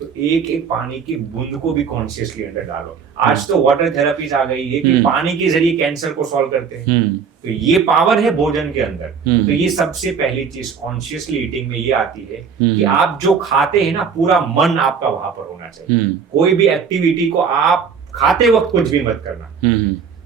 तो एक एक पानी की बूंद को भी कॉन्शियसली अंदर डालो। आज तो वाटर थेरेपीज आ गई है कि पानी के जरिए कैंसर को सॉल्व करते हैं। तो ये पावर है भोजन के अंदर। तो ये सबसे पहली चीज कॉन्शियसली ईटिंग में ये आती है कि आप जो खाते हैं ना, पूरा मन आपका वहां पर होना चाहिए। कोई भी एक्टिविटी को आप खाते वक्त कुछ भी मत करना,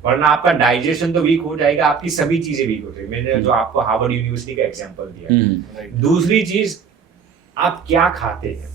वरना आपका डाइजेशन तो वीक हो जाएगा, आपकी सभी चीजें वीक हो जाएगी। मैंने जो आपको हार्वर्ड यूनिवर्सिटी का एग्जांपल दिया। दूसरी चीज, आप क्या खाते हैं।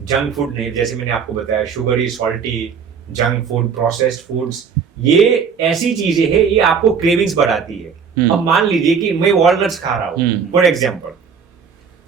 जंक फूड नहीं, जैसे मैंने आपको बताया, sugary, salty, junk food, processed foods, ये ऐसी चीजें हैं, ये आपको क्रेविंग्स बढ़ाती है। अब मान लीजिए कि मैं वॉलनट्स खा रहा हूँ फॉर एग्जांपल,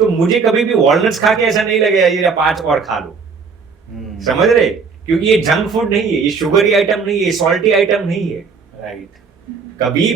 तो मुझे कभी भी वॉलनट्स खा के ऐसा नहीं लगेगा ये 5 और खा लो। समझ रहे? क्योंकि ये जंक फूड नहीं है, ये शुगरी आइटम नहीं है, सॉल्टी आइटम नहीं है। राइट। कभी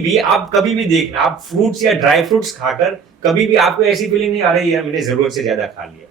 भी देखना, आप फ्रूट्स या ड्राई फ्रूट्स खाकर कभी भी आपको ऐसी फीलिंग नहीं आ रही यार मैंने जरूरत से ज्यादा खा लिया,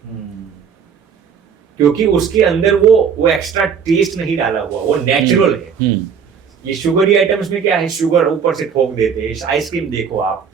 क्योंकि उसके अंदर वो एक्स्ट्रा टेस्ट नहीं डाला हुआ, वो नेचुरल है। ये शुगरी आइटम्स में क्या है, शुगर ऊपर से ठोक देते हैं। आइसक्रीम देखो आप,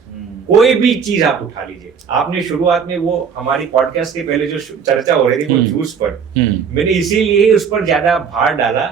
कोई भी चीज आप उठा लीजिए, आपने शुरुआत में वो हमारी पॉडकास्ट के पहले जो चर्चा हो रही थी वो जूस पर, मैंने इसीलिए उस पर ज्यादा भार डाला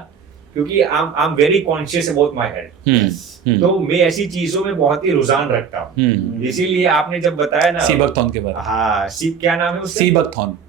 क्योंकि I am very conscious about my health. तो मैं ऐसी चीजों में बहुत ही रुझान रखता हूँ, इसीलिए आपने जब बताया ना सीबकथॉर्न के बारे में, हाँ क्या नाम है उसका,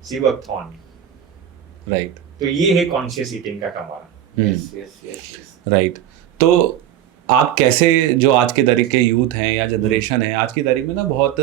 सीबकथॉर्न, राइट। तो ये है कॉन्शियस ईटिंग का कमाल। राइट। तो आप कैसे, जो आज के तारीख के यूथ हैं या जनरेशन है, आज की तारीख में ना बहुत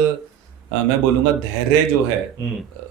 मैं बोलूँगा धैर्य जो है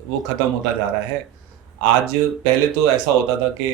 वो ख़त्म होता जा रहा है। आज पहले तो ऐसा होता था कि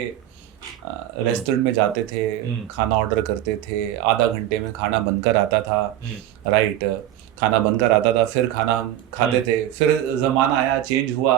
रेस्टोरेंट में जाते थे, खाना ऑर्डर करते थे, आधा घंटे में खाना बनकर आता था, राइट, खाना बनकर आता था, फिर खाना हम खाते थे। फिर ज़माना आया, चेंज हुआ,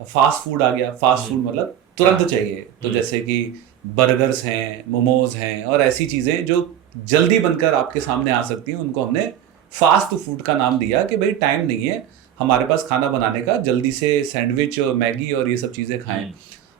फास्ट फूड आ गया। फास्ट फूड मतलब तुरंत चाहिए, तो जैसे कि बर्गर्स हैं, मोमोज हैं और ऐसी चीज़ें जो जल्दी बनकर आपके सामने आ सकती हैं, उनको हमने फास्ट फूड का नाम दिया कि भाई टाइम नहीं है हमारे पास खाना बनाने का, जल्दी से सैंडविच और मैगी और ये सब चीज़ें खाएं।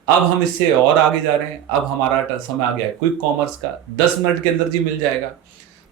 अब हम इससे और आगे जा रहे हैं, अब हमारा समय आ गया है क्विक कॉमर्स का, 10 मिनट के अंदर जी मिल जाएगा।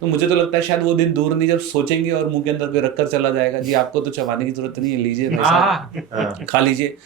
तो मुझे तो लगता है शायद वो दिन दूर नहीं जब सोचेंगे और मुंह के अंदर कोई रखकर चला जाएगा, जी आपको तो चबाने की जरूरत नहीं है, लीजिए भाई साहब खा लीजिए।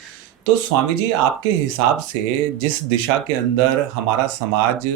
तो स्वामी जी, आपके हिसाब से जिस दिशा के अंदर हमारा समाज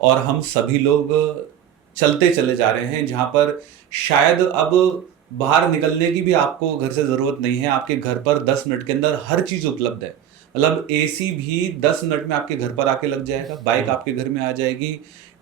और हम सभी लोग चलते चले जा रहे हैं, जहाँ पर शायद अब बाहर निकलने की भी आपको घर से ज़रूरत नहीं है, आपके घर पर 10 मिनट के अंदर हर चीज़ उपलब्ध है। मतलब एसी भी 10 मिनट में आपके घर पर आके लग जाएगा, बाइक आपके घर में आ जाएगी,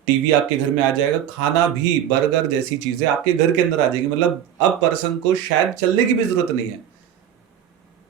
टीवी आपके घर में आ जाएगा, खाना भी बर्गर जैसी चीज़ें आपके घर के अंदर आ जाएगी। मतलब अब पर्सन को शायद चलने की भी ज़रूरत नहीं है,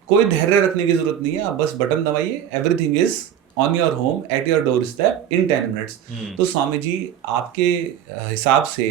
कोई धैर्य रखने की जरूरत नहीं है, आप बस बटन दबाइए, everything is on your home at your door step in 10 minutes. तो स्वामी जी, आपके हिसाब से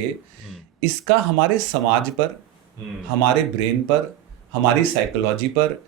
इसका हमारे समाज पर, हमारे ब्रेन पर, हमारी साइकोलॉजी पर,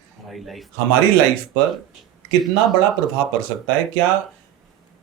हमारी लाइफ पर कितना बड़ा प्रभाव पड़ सकता है? क्या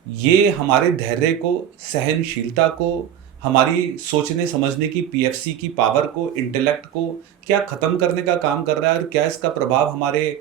ये हमारे धैर्य को, सहनशीलता को, हमारी सोचने समझने की पीएफसी की पावर को, इंटेलेक्ट को क्या ख़त्म करने का काम कर रहा है? और क्या इसका प्रभाव हमारे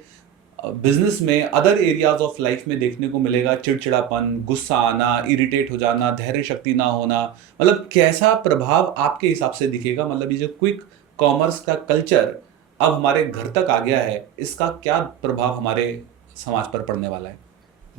बिजनेस में, अदर एरियाज ऑफ लाइफ में देखने को मिलेगा? चिड़चिड़ापन, गुस्सा आना, इरिटेट हो जाना, धैर्य शक्ति ना होना, मतलब कैसा प्रभाव आपके हिसाब से दिखेगा? मतलब ये जो क्विक कॉमर्स का कल्चर अब हमारे घर तक आ गया है, इसका क्या प्रभाव हमारे समाज पर पड़ने वाला है?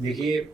देखिए,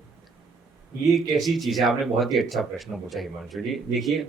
ये कैसी चीज़ है, आपने बहुत ही अच्छा प्रश्न पूछा हिमांशु जी। देखिए,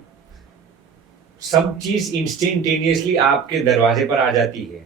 सब चीज़ इंस्टेंटेनियसली आपके दरवाजे पर आ जाती है,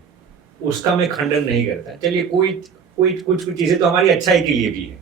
उसका मैं खंडन नहीं करता। चलिए, कुछ चीज़ें तो हमारी अच्छाई के लिए भी है,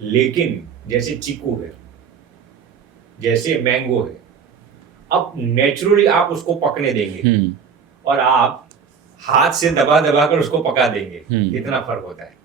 लेकिन जैसे चीकू है, जैसे मैंगो है, अब नेचुरली आप उसको पकने देंगे और आप हाथ से दबा दबा कर उसको पका देंगे, कितना फर्क होता है।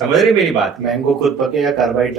समझ रहे मेरी बात? मैंगो खुद पके या कार्बाइड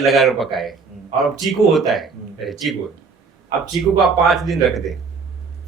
लगा कर पकाए। और अब चीकू होता है, चीकू, अब चीकू को आप 5 दिन रख दे,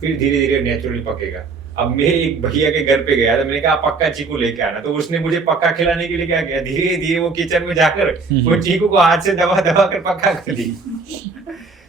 फिर धीरे धीरे नेचुरली पकेगा। अब मैं एक भैया के घर पे गया था, मैंने कहा पक्का चीकू लेके आना, तो उसने मुझे पक्का खिलाने के लिए क्या किया, धीरे धीरे वो किचन में जाकर वो चीकू को हाथ से दबा दबा कर पक्का कर दी।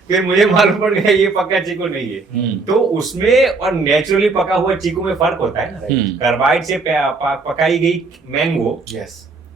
फिर मुझे मालूम पड़ गया ये पक्का चीकू नहीं है। तो उसमें और नेचुरली पका हुआ चीकू में फर्क होता है ना। कार्बाइड से पकाई गई मैंगो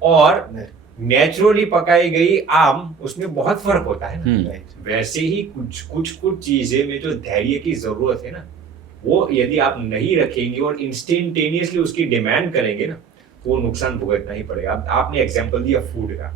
और नेचुरली पकाई गई आम, उसमें बहुत फर्क होता है ना। वैसे ही कुछ चीजें में जो धैर्य की जरूरत है ना, वो यदि आप नहीं रखेंगे और इंस्टेंटेनियसली उसकी डिमांड करेंगे ना, तो वो नुकसान भुगतना ही पड़ेगा। आपने एग्जांपल दिया फूड का,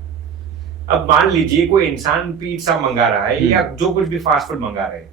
अब मान लीजिए कोई इंसान पिज्जा मंगा रहा है या जो कुछ भी फास्ट फूड मंगा रहे हैं,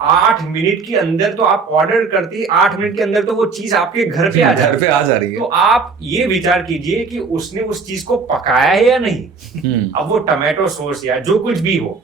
8 मिनट के अंदर तो आप ऑर्डर करती, 8 मिनट के अंदर तो वो चीज आपके घर पे आ जा रही है। तो आप ये विचार कीजिए कि उसने उस चीज को पकाया है या नहीं। अब वो टमाटो सॉस या जो कुछ भी हो,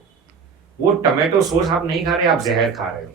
वो टमाटो सॉस आप नहीं खा रहे, आप जहर खा रहे हो।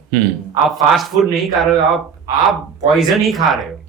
आप फास्ट फूड नहीं खा रहे हो, आप पॉइजन ही खा रहे हो।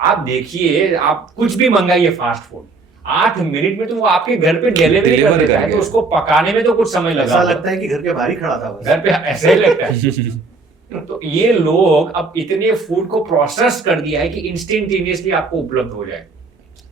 आप देखिए, आप कुछ भी मंगाइए फास्ट फूड, 8 मिनट में तो वो आपके घर पे डिलीवरी कर देता है, तो उसको पकाने में तो कुछ समय लगा। ऐसा लगता है कि घर के बाहर ही खड़ा था बस। घर पे ऐसा ही लगता है। तो ये लोग अब इतने फूड को प्रोसेस कर दिया है कि इंस्टेंटेनियसली आपको उपलब्ध हो जाए।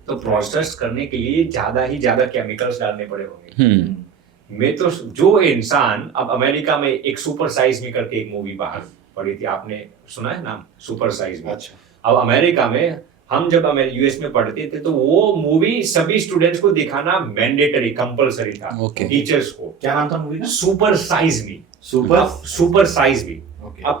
तो प्रोसेस करने के लिए ज्यादा ही ज्यादा केमिकल्स डालने पड़े होंगे। मैं तो जो इंसान, अब अमेरिका में एक सुपर साइज मी करके एक मूवी बाहर पड़ी थी, आपने सुना है नाम, सुपर साइज मी? अच्छा। अब अमेरिका में हम जब यूएस में पढ़ते थे तो वो मूवी सभी स्टूडेंट्स को दिखाना मैंडेटरी, कंपलसरी था, टीचर्स को। क्या नाम था मूवी का? सुपर साइज मी। सुपर साइज मी। अब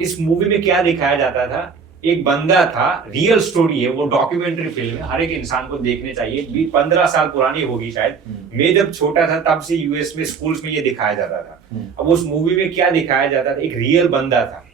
इस मूवी में क्या दिखाया जाता था, एक बंदा था, रियल स्टोरी है, वो डॉक्यूमेंट्री फिल्म है, हर एक इंसान को देखने चाहिए, 15 साल पुरानी होगी शायद। मैं जब छोटा था तब से यूएस में स्कूल्स में ये दिखाया जाता था। अब उस मूवी में क्या दिखाया जाता था, एक रियल बंदा था,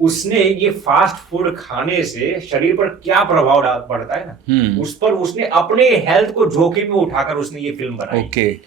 उसने ये फास्ट फूड खाने से शरीर पर क्या प्रभाव पड़ता है ना, उस पर उसने अपने हेल्थ को जोखिम में उठाकर उसने ये फिल्म बनाई।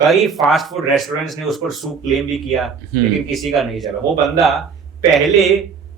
कई फास्ट फूड रेस्टोरेंट्स ने उस पर सू क्लेम भी किया, लेकिन किसी का नहीं चला। वो बंदा पहले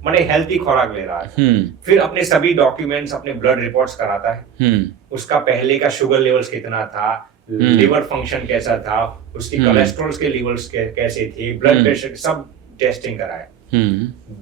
बड़े हेल्थी खुराक ले रहा है, फिर अपने सभी डॉक्यूमेंट्स, अपने ब्लड रिपोर्ट्स कराता है, उसका पहले का शुगर लेवल्स कितना था, लिवर फंक्शन कैसा था, उसकी कोलेस्ट्रॉल के लेवल्स कैसे थे, ब्लड प्रेशर, सब टेस्टिंग कराया।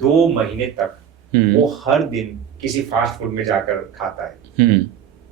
2 महीने तक वो हर दिन किसी फास्ट फूड में जाकर खाता है,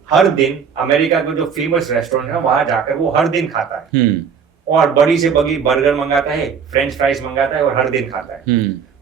हर दिन अमेरिका के जो फेमस रेस्टोरेंट है वहां जाकर वो हर दिन खाता है, और बड़ी से बड़ी बर्गर मंगाता है, फ्रेंच फ्राइज मंगाता है और हर दिन खाता है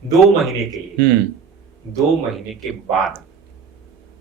2 महीने के लिए। 2 महीने के बाद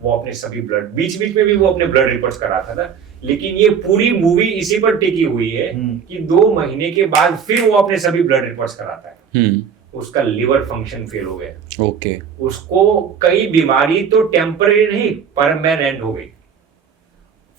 वो अपने सभी ब्लड, बीच बीच में भी वो अपने ब्लड रिपोर्ट्स कराता था, लेकिन ये पूरी मूवी इसी पर टिकी हुई है कि 2 महीने के बाद फिर वो अपने सभी ब्लड रिपोर्ट्स कराता है। उसका लिवर फंक्शन फेल हो गया। उसको कई बीमारी तो टेम्पररी नहीं, परमानेंट हो गई।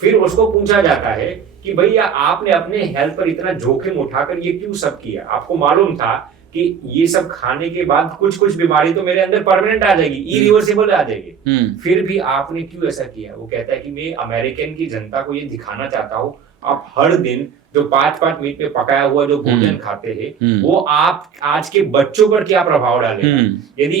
फिर उसको पूछा जाता है कि भैया आपने अपने हेल्थ पर इतना जोखिम उठाकर ये क्यों सब किया? आपको मालूम था कि ये सब खाने के बाद कुछ कुछ बीमारी तो मेरे अंदर परमानेंट आ जाएगी, इरिवर्सिबल आ जाएगी, फिर भी आपने क्यों ऐसा किया? वो कहता है कि मैं अमेरिकन की जनता को ये दिखाना चाहता हूँ, आप हर दिन जो 5-5 मिनट में पकाया हुआ जो भोजन खाते हैं वो आप आज के बच्चों पर क्या प्रभाव डालेगा। यदि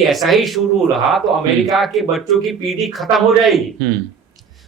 ऐसा ही शुरू रहा तो अमेरिका के बच्चों की पीढ़ी खत्म हो जाएगी।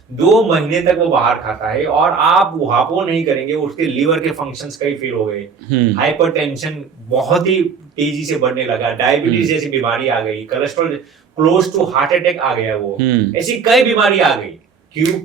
2 महीने तक वो बाहर खाता है और आप वहां नहीं करेंगे, उसके लीवर के फंक्शंस कई फेल हो गए, हाइपरटेंशन बहुत ही तेजी से बढ़ने लगा, डायबिटीज जैसी बीमारी आ गई, cholesterol close to heart attack आ गया, वो ऐसी कई बीमारी आ गई। क्यों?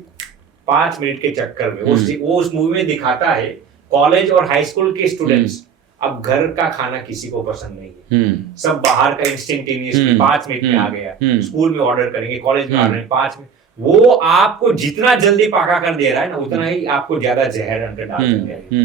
5 मिनट के चक्कर में। वो उस मूवी में दिखाता है कॉलेज और हाई स्कूल के स्टूडेंट्स, अब घर का खाना किसी को पसंद नहीं है, सब बाहर का इंस्टेंटेनियसली 5 मिनट में आ गया, स्कूल में ऑर्डर करेंगे, कॉलेज में ऑर्डर 5 मिनट। वो आपको जितना जल्दी पका कर दे रहा है ना, उतना ही आपको ज्यादा जहर अंदर डाल देगा।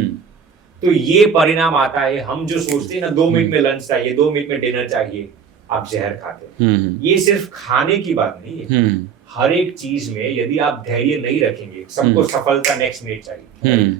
तो ये परिणाम आता है। हम जो सोचते हैं ना 2 मिनट में लंच चाहिए, 2 मिनट में डिनर चाहिए, आप जहर खाते हैं। ये सिर्फ खाने की बात नहीं है, हर एक चीज में यदि आप धैर्य नहीं रखेंगे, सबको सफलता नेक्स्ट मिनट चाहिए,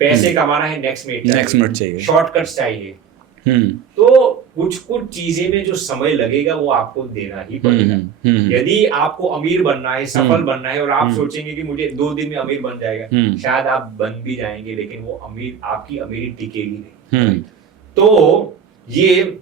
पैसे कमाना है नेक्स्ट मिनट चाहिए, शॉर्टकट्स चाहिए, तो कुछ कुछ चीजें में जो समय लगेगा वो आपको देना ही पड़ेगा। यदि आपको अमीर बनना है, सफल बनना है और आप सोचेंगे कि मुझे 2 दिन में अमीर बन जाएगा, शायद आप बन भी जाएंगे, लेकिन वो आपकी अमीरी टिकेगी नहीं। तो ये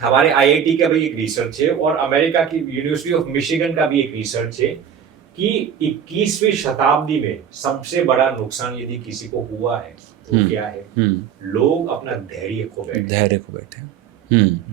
हमारे आईआईटी का भी एक रिसर्च है और अमेरिका की यूनिवर्सिटी ऑफ मिशिगन का भी एक रिसर्च है कि 21वीं शताब्दी में सबसे बड़ा नुकसान यदि किसी को हुआ है तो क्या है? लोग अपना धैर्य खो बैठे।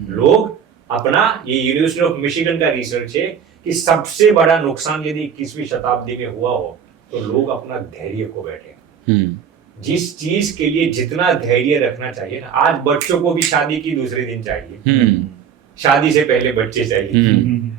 लोग अपना, ये यूनिवर्सिटी ऑफ मिशिगन का रिसर्च है कि सबसे बड़ा नुकसान यदि 21वीं शताब्दी में हुआ हो तो लोग अपना धैर्य खो बैठे। जिस चीज के लिए जितना धैर्य रखना चाहिए ना, आज बच्चों को भी शादी की दूसरे दिन चाहिए, शादी से पहले बच्चे चाहिए।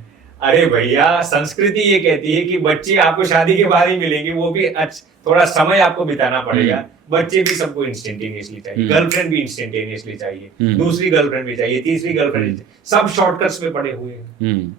अरे भैया, संस्कृति ये कहती है कि बच्चे आपको शादी के बाद ही मिलेंगे, वो भी थोड़ा समय आपको बिताना पड़ेगा। बच्चे भी सबको इंस्टेंटेनियसली चाहिए, गर्लफ्रेंड भी इंस्टेंटेनियसली चाहिए, दूसरी गर्लफ्रेंड भी चाहिए, तीसरी गर्लफ्रेंड, सब शॉर्टकट्स में पड़े हुए हैं।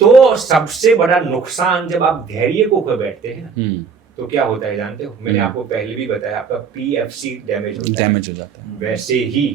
तो सबसे बड़ा नुकसान जब आप धैर्य को खो बैठते हैं ना, तो क्या होता है जानते हो? मैंने आपको पहले भी बताया, आपका पीएफसी डैमेज हो जाता है। वैसे ही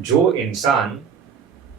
जो इंसान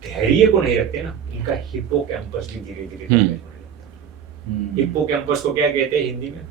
धैर्य को नहीं रखते ना, इनका हिप्पोकैम्पस भी धीरे धीरे डैमेज होने लगता है। हिप्पोकैम्पस को क्या कहते हैं हिंदी में?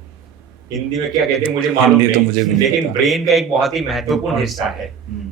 हिंदी में क्या कहते हैं मुझे मालूम नहीं, लेकिन ब्रेन का एक बहुत ही महत्वपूर्ण हिस्सा है।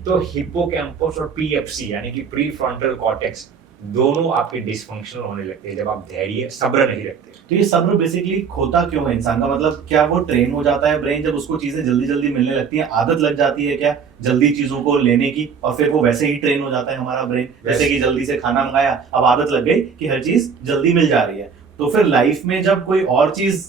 तो हिप्पोकैम्पस और पीएफसी यानी कि प्री फ्रंटल कॉर्टेक्स दोनों आपके डिसफंक्शनल होने लगते हैं जब आप धैर्य, सब्र नहीं रखते। तो ये सब्र बेसिकली खोता क्यों है इंसान का? मतलब क्या वो ट्रेन हो जाता है ब्रेन, जब उसको चीजें जल्दी जल्दी मिलने लगती हैं, आदत लग जाती है क्या जल्दी चीजों को लेने की, और फिर वो वैसे ही ट्रेन हो जाता है हमारा ब्रेन? जैसे कि जल्दी से खाना मंगाया, अब आदत लग गई कि हर चीज जल्दी मिल जा रही है, तो फिर लाइफ में जब कोई और चीज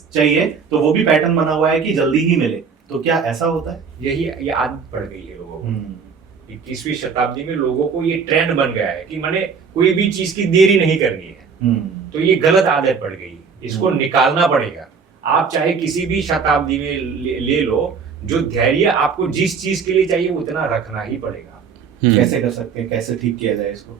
चाहिए तो वो भी पैटर्न बना हुआ है कि जल्दी ही मिले, तो क्या ऐसा होता है? ये आदत पड़ गई है लोगों को। 21वीं शताब्दी में लोगों को ये ट्रेंड बन गया है कि माने कोई भी चीज की देरी नहीं करनी है। तो ये गलत आदत पड़ गई, इसको निकालना पड़ेगा। आप चाहे किसी भी शताब्दी में ले लो, जो धैर्य आपको जिस चीज के लिए चाहिए उतना रखना ही पड़ेगा। कैसे कर सकते हैं, कैसे ठीक किया जाए इसको?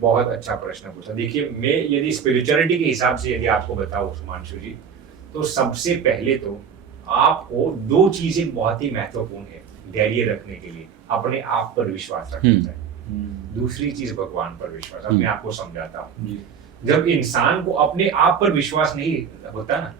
बहुत अच्छा प्रश्न पूछा। देखिए, मैं यदि स्पिरिचुअलिटी के हिसाब से यदि आपको बताऊं सुमांशु जी, तो सबसे पहले तो आपको 2 चीजें बहुत ही महत्वपूर्ण है धैर्य रखने के लिए। अपने आप पर विश्वास रखना चाहिए, दूसरी चीज भगवान पर विश्वास। अब मैं आपको समझाता हूँ। जब इंसान को अपने आप पर विश्वास नहीं होता ना,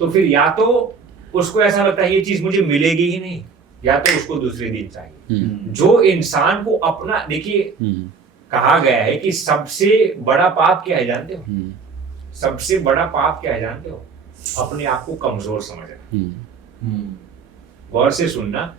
तो फिर या तो उसको ऐसा लगता है ये चीज मुझे मिलेगी ही नहीं, या तो उसको दूसरे दिन चाहिए। जो इंसान को अपना, देखिए कहा गया है कि सबसे बड़ा पाप क्या है जानते हो? सबसे बड़ा पाप क्या है जानते हो? अपने आप को कमजोर समझना। गौर से सुनना,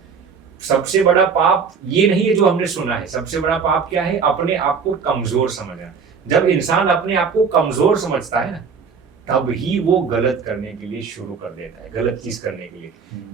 सबसे बड़ा पाप ये नहीं है जो हमने सुना है। सबसे बड़ा पाप क्या है? अपने आप को कमजोर समझना। जब इंसान अपने आप को कमजोर समझता है ना, तब ही वो गलत करने के लिए शुरू कर देता है, गलत चीज करने के लिए।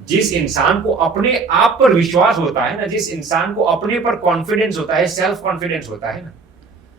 जिस इंसान को अपने आप पर विश्वास होता है ना, जिस इंसान को अपने पर कॉन्फिडेंस होता है, सेल्फ कॉन्फिडेंस होता है ना,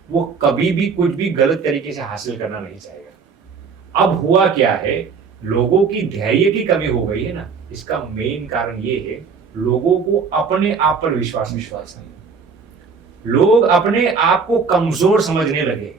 वो कभी भी कुछ भी गलत तरीके से हासिल करना नहीं चाहेगा। अब हुआ क्या है, लोगों की धैर्य की कमी हो गई है ना, इसका मेन कारण ये है लोगों को अपने आप पर विश्वास नहीं। लोग अपने आप को कमजोर समझने लगे,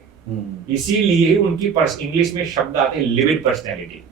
इसीलिए उनकी इंग्लिश में शब्द आते हैं लिविड पर्सनैलिटी,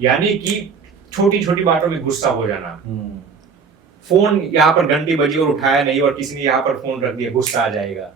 यानी कि छोटी छोटी बातों में गुस्सा हो जाना। फोन यहाँ पर घंटी बजी और उठाया नहीं, और किसी ने यहाँ पर फोन रख दिया, गुस्सा आ जाएगा।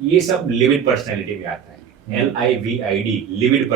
ये सब लिविड पर्सनैलिटी में आता है। LIVID, लिविड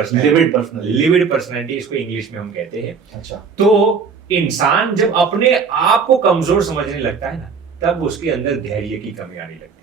पर्सनैलिटी इसको इंग्लिश में हम कहते हैं। अच्छा। तो इंसान जब अपने आप को कमजोर समझने लगता है ना, तब उसके अंदर धैर्य की कमी आने लगती है।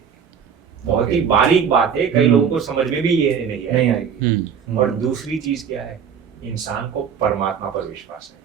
बहुत ही बारीक बात है, कई लोगों को समझ में भी ये नहीं आएगी। और दूसरी चीज क्या है? इंसान को परमात्मा पर विश्वास है।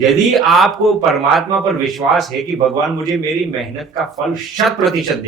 यदि आपको परमात्मा पर विश्वास है कि भगवान मुझे मेरी मेहनत का फल 100%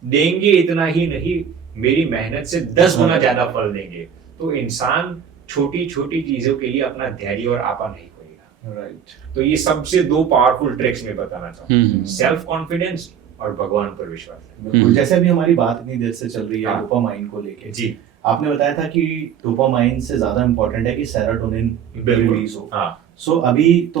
देंगे, इतना ही नहीं, मेरी मेहनत से 10 गुना ज्यादा फल देंगे, तो इंसान छोटी छोटी चीजों के लिए अपना धैर्य और आपा नहीं खोएगा। राइट। तो ये सबसे 2 पावरफुल ट्रिक्स में बताना चाहूँ, सेल्फ कॉन्फिडेंस और भगवान पर विश्वास। जैसे अभी हमारी बात इतनी देर से चल रही है डोपामाइन को लेके, जी, आपने बताया था कि डोपामाइन से ज्यादा इंपॉर्टेंट है कि सेरोटोनिन रिलीज हो। सो अभी तो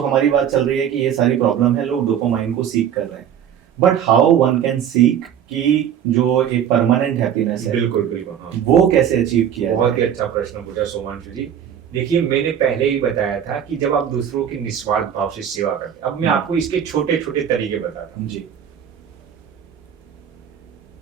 हमारी बात चल रही है कि ये सारी प्रॉब्लम है, लोग डोपामाइन को सीख कर रहे हैं, but how one can seek कि जो एक परमानेंट हैप्पीनेस है, बिल्कुल वो कैसे अचीव किया? बहुत ही अच्छा प्रश्न पूछा सोमांशु जी। देखिए, मैंने पहले ही बताया था कि जब आप दूसरों की निस्वार्थ भाव से सेवा करते हैं, अब मैं आपको इसके छोटे छोटे तरीके बताता हूँ। जी।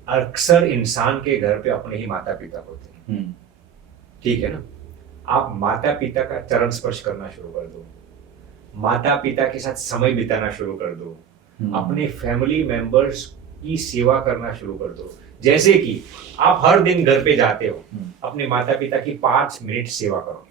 अक्सर इंसान के घर पे अपने ही माता पिता होते हैं, ठीक है ना? आप माता पिता का चरण स्पर्श करना शुरू कर दो, माता पिता के साथ समय बिताना शुरू कर दो, अपने फैमिली मेंबर्स की सेवा करना शुरू कर दो। जैसे कि आप हर दिन घर पे जाते हो, अपने माता पिता की 5 मिनट सेवा करो।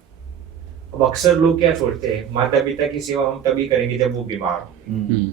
अब अक्सर लोग क्या सोचते हैं, माता पिता की सेवा हम तभी करेंगे जब वो बीमार होंगे।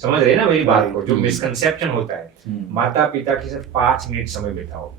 समझ रहे ना मेरी बात को? जो मिसकंसेप्शन होता है, माता पिता के साथ 5 मिनट समय बिताओ,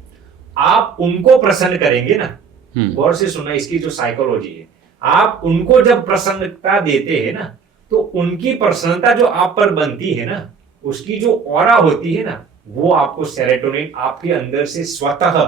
आप उनको प्रसन्न करेंगे ना। गौर से सुना, इसकी जो साइकोलॉजी है, आप उनको जब प्रसन्नता देते हैं ना, तो उनकी प्रसन्नता जो आप पर बनती है ना, उसकी जो ऑरा होती है ना, वो आपको सेरोटोनिन आपके अंदर से स्वतः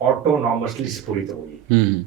ऑटोनॉमसली स्फुरित होगी।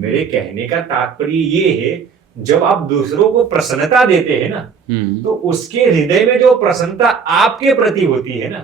मेरे कहने का तात्पर्य ये है, जब आप दूसरों को प्रसन्नता देते हैं ना, तो उसके हृदय में जो प्रसन्नता आपके प्रति होती है ना,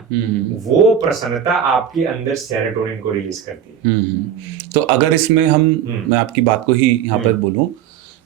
वो प्रसन्नता आपके अंदर सेरोटोनिन को रिलीज करती है। तो अगर इसमें मैं आपकी बात को ही यहाँ पर बोलूं,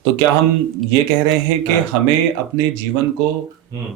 तो क्या हम ये कह रहे हैं कि हमें अपने जीवन को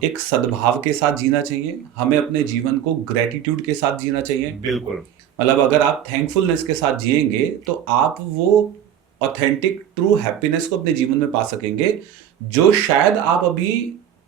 एक सद्भाव के साथ जीना चाहिए, हमें अपने जीवन को ग्रेटिट्यूड के साथ जीना चाहिए? बिल्कुल। मतलब अगर आप थैंकफुलनेस के साथ जिएंगे तो आप वो ऑथेंटिक ट्रू हैप्पीनेस को अपने जीवन में पा सकेंगे, जो शायद आप अभी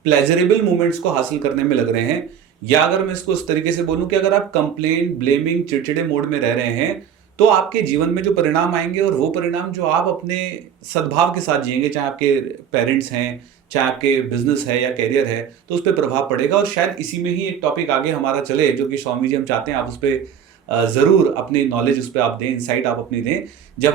प्लेजरेबल मोमेंट्स को हासिल करने में लग रहे हैं। या अगर मैं इसको इस तरीके से बोलूं कि अगर आप कंप्लेन, ब्लेमिंग, चिड़चिड़े मोड में रह रहे हैं, तो आपके जीवन में जो परिणाम आएंगे, और वो परिणाम जो आप अपने सद्भाव के साथ जिएंगे, चाहे आपके पेरेंट्स हैं, चाहे आपके बिजनेस है या कैरियर है, तो उस पर प्रभाव पड़ेगा। और शायद इसी में ही एक टॉपिक आगे हमारा चले, जो कि स्वामी जी हम चाहते हैं आप उस पर ज़रूर अपनी नॉलेज उस पर आप दें, इंसाइट आप अपनी दें। जब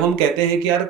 हम कहते हैं कि यार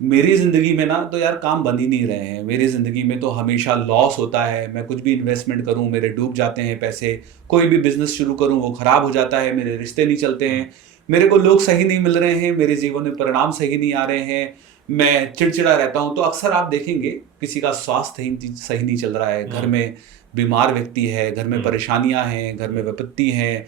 मेरी ज़िंदगी में ना तो यार काम बन ही नहीं रहे हैं, मेरी ज़िंदगी में तो हमेशा लॉस होता है, मैं कुछ भी इन्वेस्टमेंट करूं मेरे डूब जाते हैं पैसे, कोई भी बिजनेस शुरू करूं वो ख़राब हो जाता है, मेरे रिश्ते नहीं चलते हैं, मेरे को लोग सही नहीं मिल रहे हैं, मेरे जीवन में परिणाम सही नहीं आ रहे हैं, मैं चिड़चिड़ा रहता हूं। तो अक्सर आप देखेंगे किसी का स्वास्थ्य सही नहीं चल रहा है, घर में बीमार व्यक्ति है, घर में परेशानियां हैं, घर में विपत्ति है,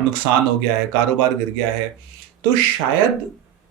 नुकसान हो गया है, कारोबार गिर गया है, तो शायद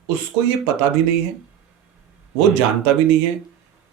उसको ये पता भी नहीं है, वो जानता भी नहीं है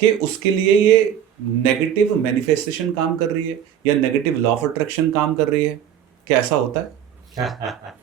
कि उसके लिए ये नेगेटिव मैनिफेस्टेशन काम कर रही है या नेगेटिव लॉ ऑफ अट्रैक्शन काम कर रही है। क्या ऐसा होता है?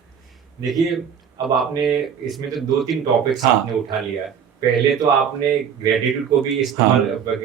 देखिए, अब आपने इसमें तो 2-3 टॉपिक्स आपने उठा लिया। पहले तो आपने ग्रेटिट्यूड को भी इस्तेमाल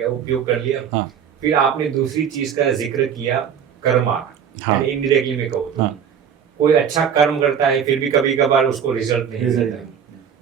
उपयोग कर लिया, फिर आपने दूसरी चीज का जिक्र किया, कर्मा। इनडायरेक्टली में कहूँ तो कोई अच्छा कर्म करता है फिर भी कभी कभार उसको रिजल्ट नहीं मिलता है।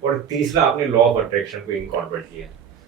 और तीसरा आपने लॉ ऑफ अट्रैक्शन को इनकॉर्पोरेट किया।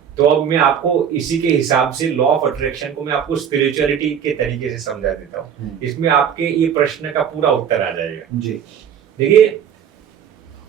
तो अब मैं आपको इसी के हिसाब से लॉ ऑफ अट्रैक्शन को मैं आपको स्पिरिचुअलिटी के तरीके से समझा देता हूँ। इसमें आपके ये प्रश्न का पूरा उत्तर आ जाएगा जी। देखिए,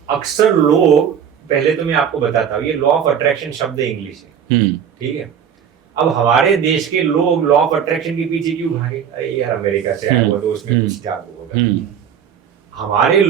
अक्सर लोग, पहले तो मैं आपको बताता हूँ, ये लॉ ऑफ अट्रैक्शन शब्द इंग्लिश है, ठीक है। अब हमारे देश के लोग लॉ ऑफ अट्रैक्शन के पीछे क्यों भागे? अरे यार अमेरिका से आया हुआ तो उसमें कुछ जादू होगा। हमारे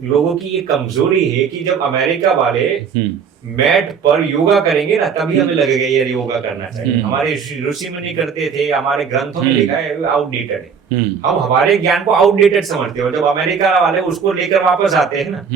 लोगों की ये कमजोरी है कि जब अमेरिका वाले मैट पर योगा करेंगे ना तभी हमें लगेगा यार योगा करना चाहिए। हमारे ऋषि मुनि करते थे, हमारे ग्रंथों में लिखा है, आउटडेटेड है। हम हमारे ज्ञान को आउटडेटेड समझते हैं और जब अमेरिका वाले उसको लेकर वापस आते हैं ना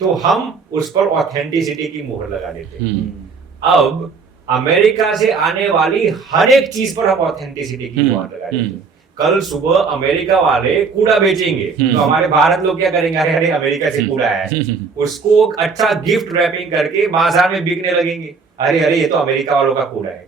तो हम उस पर ऑथेंटिसिटी की मोहर लगा देते हैं। अब अमेरिका से आने वाली हर एक चीज पर हम ऑथेंटिसिटी की मोहर लगा देते हैं। कल सुबह अमेरिका वाले कूड़ा बेचेंगे तो हमारे भारत लोग क्या करेंगे? अरे अरे अमेरिका से कूड़ा है, उसको अच्छा गिफ्ट रैपिंग करके बाजार में बिकने लगेंगे। अरे अरे ये तो अमेरिका वालों का कूड़ा है।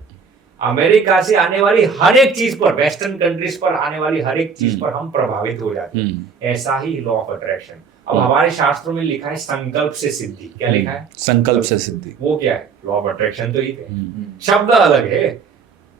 अमेरिका से आने वाली हर एक चीज पर, वेस्टर्न कंट्रीज पर आने वाली हर एक चीज पर हम प्रभावित हो जाते हैं। ऐसा ही लॉ ऑफ अट्रैक्शन। अब हमारे शास्त्रों में लिखा है संकल्प से सिद्धि। क्या लिखा है? संकल्प से सिद्धि। वो क्या है? लॉ ऑफ अट्रैक्शन तो ही है, शब्द अलग है।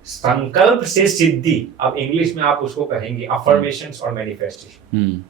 संकल्प से सिद्धि, अब इंग्लिश में आप उसको कहेंगे अफर्मेशंस और मैनिफेस्टेशन।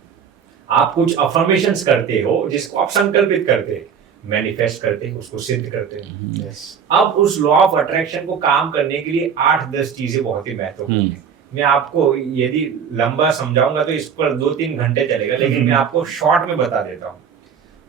आप कुछ अफर्मेशंस करते हो जिसको आप संकल्पित करते हैं, मैनिफेस्ट करते हैं, उसको सिद्ध करते हैं। अब उस लॉ ऑफ अट्रैक्शन को काम करने के लिए 8-10 चीजें बहुत ही महत्वपूर्ण है। मैं आपको यदि लंबा समझाऊंगा तो इस पर 2-3 घंटे चलेगा, लेकिन मैं आपको शॉर्ट में बता देता हूँ।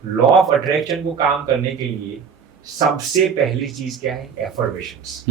लॉ ऑफ अट्रैक्शन को काम करने के लिए सबसे पहली चीज क्या है? एफर्मेशंस।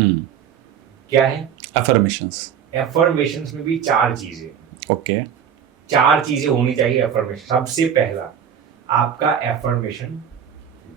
क्या है? अफर्मेशंस। एफर्मेशंस में भी 4 चीजें, ओके, 4 चीजें होनी चाहिए एफर्मेशन। सबसे पहला, आपका एफर्मेशन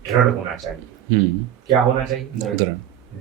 दृढ़ होना चाहिए। क्या होना चाहिए?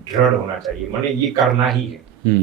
दृढ़ होना चाहिए, माने ये करना ही है।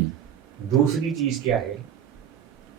दूसरी चीज क्या है?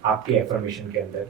आपके एफर्मेशन के अंदर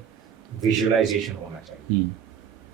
विजुअलाइजेशन होना चाहिए।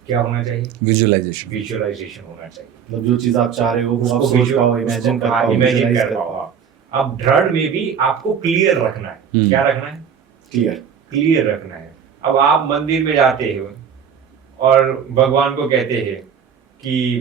क्या होना चाहिए? विजुअलाइजेशन। विजुअलाइजेशन होना चाहिए, मतलब जो चीज आप चाह रहे हो वो आप सोच पाओ, इमेजिन कर पाओ। अब दृढ़ में भी आपको क्लियर रखना है। क्या रखना है? क्लियर रखना है। अब आप मंदिर में जाते हो और भगवान को कहते हैं कि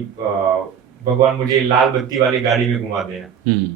भगवान मुझे लाल बत्ती वाली गाड़ी में घुमा देना,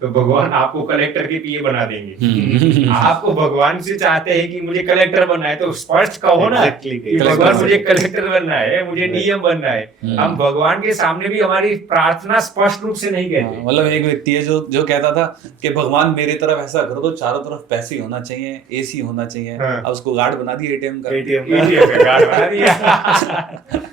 तो भगवान आपको कलेक्टर के पीए बना देंगे। आपको भगवान से चाहते हैं कि मुझे कलेक्टर बनना है तो स्पष्ट कहो ना कि भगवान मुझे कलेक्टर बनना है, मुझे डीएम बनना है। हम भगवान के सामने भी हमारी प्रार्थना स्पष्ट रूप से नहीं कहते। मतलब एक व्यक्ति है जो कहता था कि भगवान मेरी तरफ ऐसा करो तो चारों तरफ पैसे होना चाहिए, एसी होना चाहिए। अब उसको गार्ड बना दिया, एटीएम का गार्ड बना दिया।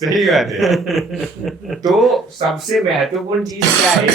सही बात है। तो सबसे महत्वपूर्ण चीज क्या है?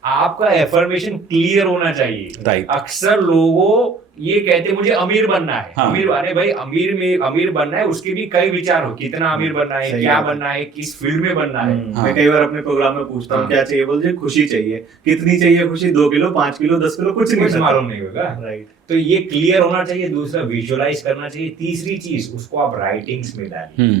आपका एफर्मेशन क्लियर होना चाहिए। राइट। अक्सर लोगों ये कहते मुझे अमीर बनना है। अमीर, अरे भाई अमीर बनना है, उसके भी कई विचार हो, कितना अमीर बनना है, क्या बनना है, किस फील्ड में बनना है। मैं कई बार अपने प्रोग्राम में पूछता हूँ क्या चाहिए, बोलते खुशी चाहिए। कितनी चाहिए खुशी? 2 किलो, 5 किलो, 10 किलो, कुछ मालूम नहीं होगा। राइट। तो ये क्लियर होना चाहिए। दूसरा, विजुअलाइज करना चाहिए। तीसरी चीज, उसको आप राइटिंग्स में डालिए।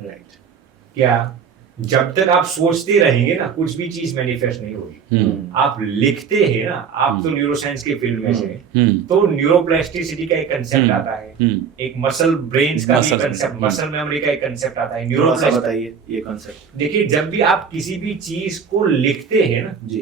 राइट। क्या? जब तक आप सोचते रहेंगे ना कुछ भी चीज मैनिफेस्ट नहीं होगी। आप लिखते हैं ना, आप तो न्यूरोसाइंस के फील्ड में से, तो न्यूरोप्लास्टिसिटी का एक कंसेप्ट आता है, एक मसल ब्रेन्स का भी कंसेप्ट, मसल मेमोरी का एक कंसेप्ट आता है। न्यूरोप्लास्टिसिटी, बताइए ये कंसेप्ट। देखिए, जब भी आप किसी भी चीज को लिखते हैं ना जी,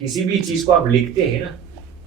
किसी भी चीज को आप लिखते हैं ना,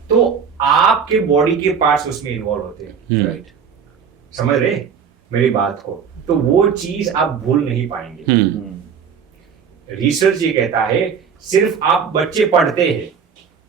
तो आपके बॉडी के पार्ट्स उसमें इन्वॉल्व होते हैं। राइट। समझ रहे मेरी बात को? तो वो चीज आप भूल नहीं पाएंगे। रिसर्च ये कहता है सिर्फ आप बच्चे पढ़ते हैं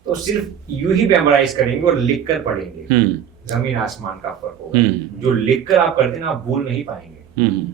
तो सिर्फ यूं ही मेमोराइज करेंगे और लिख कर पढ़ेंगे, जमीन आसमान का फर्क होगा। जो लिख कर आप करते हैं ना, आप भूल नहीं पाएंगे,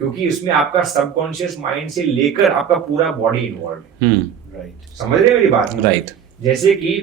क्योंकि उसमें आपका सबकॉन्शियस माइंड से लेकर आपका पूरा बॉडी इन्वॉल्व है। राइट, समझ रहे हैं मेरी बात? राइट। जैसे कि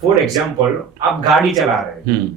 फॉर एग्जाम्पल आप गाड़ी चला रहे हैं,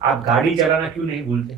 आप गाड़ी चलाना क्यों नहीं भूलते?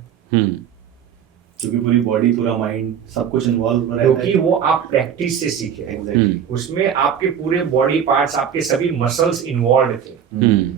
क्योंकि पूरी बॉडी, पूरा माइंड, सब कुछ इन्वॉल्व रहता है, क्योंकि वो आप प्रैक्टिस से सीखे हैं। एग्जैक्टली। उसमें आपके पूरे बॉडी पार्ट्स, आपके सभी मसल्स इन्वॉल्व थे।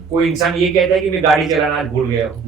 कोई इंसान ये कहता है कि मैं गाड़ी चलाना आज भूल गया हूँ,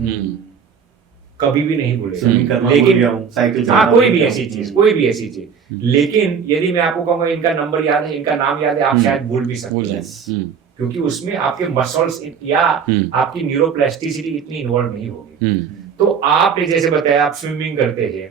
कभी भी नहीं भूलेगा। स्विमिंग करना भूल गया हूँ, साइकिल चलाना, हाँ, कोई भी ऐसी चीज, कोई भी ऐसी चीज। लेकिन यदि मैं आपको कहूंगा इनका नंबर याद है, इनका नाम याद है, आप शायद भूल भी सकते हैं, क्योंकि उसमें आपके मसल्स या आपकी न्यूरोप्लास्टिसिटी इतनी इन्वॉल्व नहीं होगी। तो आपने जैसे बताया, आप स्विमिंग करते हैं,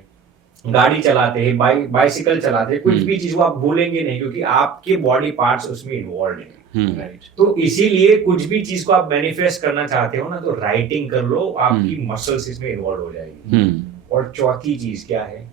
गाड़ी चलाते हैं, बाइसिकल चलाते हैं, कुछ भी चीज को आप भूलेंगे नहीं, क्योंकि आपके बॉडी पार्ट्स उसमें इन्वॉल्व हैं। राइट। तो इसीलिए कुछ भी चीज को आप मैनिफेस्ट करना चाहते हो ना, तो राइटिंग कर लो, आपकी मसल्स इसमें इन्वॉल्व हो जाएगी। और चौथी चीज क्या है,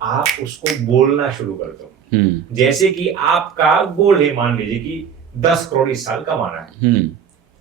आप उसको बोलना शुरू कर दो। जैसे कि आपका गोल है, मान लीजिए कि 10 करोड़ इस साल कमाना है।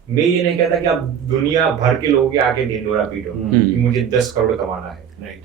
मैं ये नहीं कहता कि आप दुनिया भर के लोगों के आके ढिंडोरा पीटो कि मुझे 10 करोड़ कमाना है। राइट।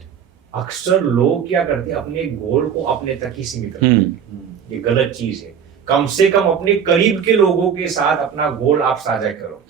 अक्सर लोग क्या करते हैं, अपने गोल को अपने तक ही सीमित करते हैं। ये गलत चीज है। कम से कम अपने करीब के लोगों के साथ अपना गोल आप साझा करो।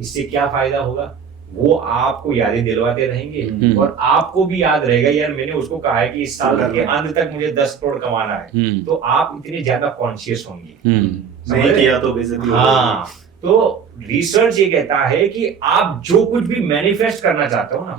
इससे क्या फायदा होगा, वो आपको यादें दिलवाते रहेंगे और आपको भी याद रहेगा, यार मैंने उसको कहा है कि इस साल के अंत तक मुझे 10 करोड़ कमाना है। तो आप इतने ज्यादा कॉन्शियस होंगे। नहीं किया तो बेइज्जती होगी। हाँ, तो रिसर्च ये कहता है कि आप जो कुछ भी मैनिफेस्ट करना चाहते हो ना,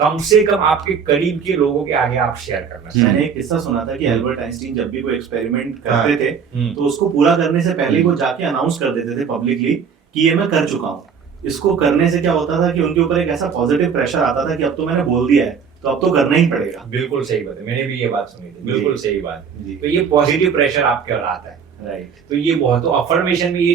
कम से कम आपके करीब के लोगों के आगे आप शेयर करना चाहिए। मैंने एक किस्सा सुना था कि एल्बर्ट आइंस्टीन जब भी कोई एक्सपेरिमेंट करते थे, तो उसको पूरा करने से पहले वो जाके अनाउंस कर देते थे पब्लिकली कि ये मैं कर चुका हूँ। इसको करने से क्या होता था कि उनके ऊपर एक ऐसा पॉजिटिव प्रेशर आता था कि अब तो मैंने बोल दिया है, तो अब तो करना ही पड़ेगा। बिल्कुल सही बात है, मैंने भी ये बात सुनी थी, बिल्कुल सही बात है। तो ये पॉजिटिव प्रेशर आपके ऊपर आता है। राइट। तो ये बहुत, तो अफर्मेशन में ये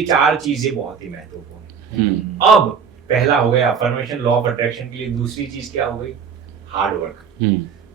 4 चीजें बहुत ही महत्वपूर्ण है। अब पहला हो गया अफर्मेशन, लॉ ऑफ अट्रैक्शन के लिए। दूसरी चीज क्या हो गई, हार्ड वर्क।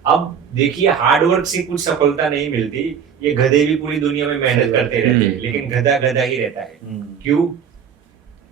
अब देखिए, हार्ड वर्क से कुछ सफलता नहीं मिलती। ये गधे भी पूरी दुनिया में मेहनत करते रहते हैं, लेकिन गधा गधा ही रहता है। क्यों?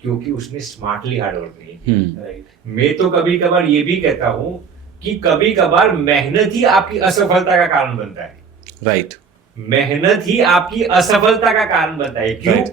क्योंकि उसने स्मार्टली हार्ड वर्क नहीं किया। राइट। मैं तो कभी कभार ये भी कहता हूँ कि कभी कभार मेहनत ही आपकी असफलता का कारण बनता है। राइट। मेहनत ही आपकी असफलता का कारण बनता है। क्यों?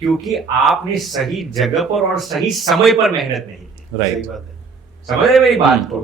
क्योंकि आपने सही जगह पर और सही समय पर मेहनत नहीं की। राइट। सही बात है। समझ रहे मेरी बात को?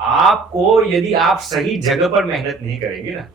आपको यदि आप सही जगह पर मेहनत नहीं करेंगे ना,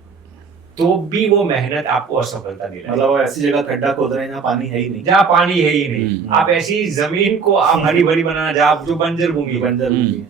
तो भी वो मेहनत आपको असफलता दे रहा है। मतलब ऐसी जगह खड्डा खोद रहे हैं जहाँ पानी है ही नहीं, जहाँ पानी है ही नहीं। आप ऐसी जमीन को आप हरी भरी बनाना, जहाँ जो बंजर भूमि है, बंजर भूमि है,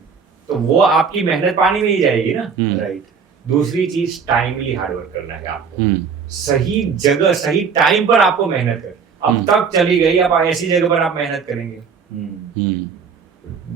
तो वो आपकी मेहनत पानी में ही जाएगी ना। राइट। दूसरी चीज, टाइमली हार्ड वर्क करना है आपको। सही जगह सही टाइम पर आपको मेहनत कर। अब तक चली गई, अब ऐसी जगह पर आप मेहनत करेंगे।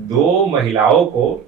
2 महिलाओं को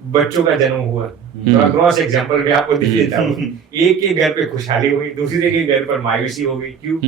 बच्चों का जन्म हुआ, तो क्रॉस एग्जांपल में आपको दिख देता हूँ। एक के घर पे खुशहाली हुई, दूसरे के घर पर मायूसी हो गई। क्यों?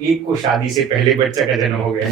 एक को शादी से पहले बच्चा का जन्म हो गया।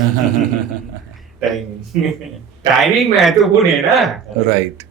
टाइमिंग महत्वपूर्ण है ना। राइट।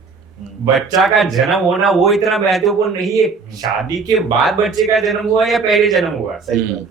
बच्चा का जन्म होना वो इतना महत्वपूर्ण नहीं है, शादी के बाद बच्चे का जन्म हुआ या पहले जन्म हुआ। सही बात।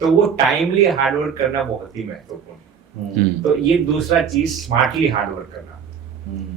तो वो टाइमली हार्ड वर्क करना बहुत ही महत्वपूर्ण है। तो ये दूसरा चीज, स्मार्टली हार्ड वर्क करना।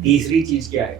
तीसरी चीज क्या है,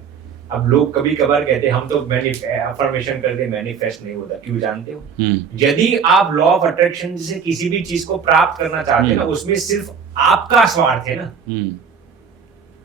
अब लोग कभी कभार कहते हैं हम तो अफर्मेशन करते, मैनिफेस्ट नहीं होता। क्यों जानते हो? यदि आप लॉ ऑफ अट्रैक्शन से किसी भी चीज को प्राप्त करना चाहते हैं ना, उसमें सिर्फ आपका स्वार्थ है ना,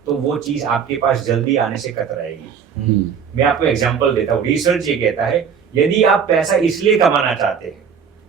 तो वो चीज आपके पास जल्दी आने से कतराएगी। मैं आपको एग्जांपल देता हूँ। रिसर्च ये कहता है, यदि आप पैसा इसलिए कमाना चाहते हैं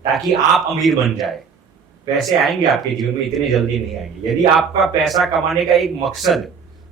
ताकि आप अमीर बन जाए, पैसे आएंगे आपके जीवन में, इतने जल्दी नहीं आएंगे। यदि आपका पैसा कमाने का एक मकसद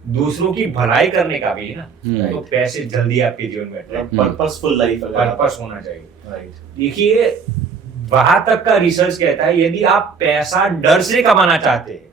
दूसरों की भलाई करने का भी है ना, तो पैसे जल्दी आपके जीवन में आएंगे। पर्पसफुल लाइफ, पर्पस होना चाहिए। देखिए, वहां तक का रिसर्च कहता है, यदि आप पैसा डर से कमाना चाहते हैं,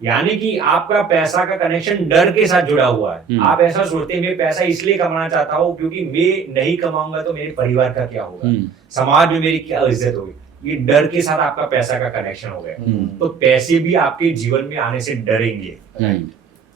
यानी कि आपका पैसा का कनेक्शन डर के साथ जुड़ा हुआ है, आप ऐसा सोचते हैं मैं पैसा इसलिए कमाना चाहता हूँ क्योंकि मैं नहीं कमाऊंगा तो मेरे परिवार का क्या होगा, समाज में मेरी क्या इज्जत होगी, ये डर के साथ आपका पैसा का कनेक्शन हो गया, तो पैसे भी आपके जीवन में आने से डरेंगे।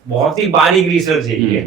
बहुत ही बारीक रिसर्च है ये।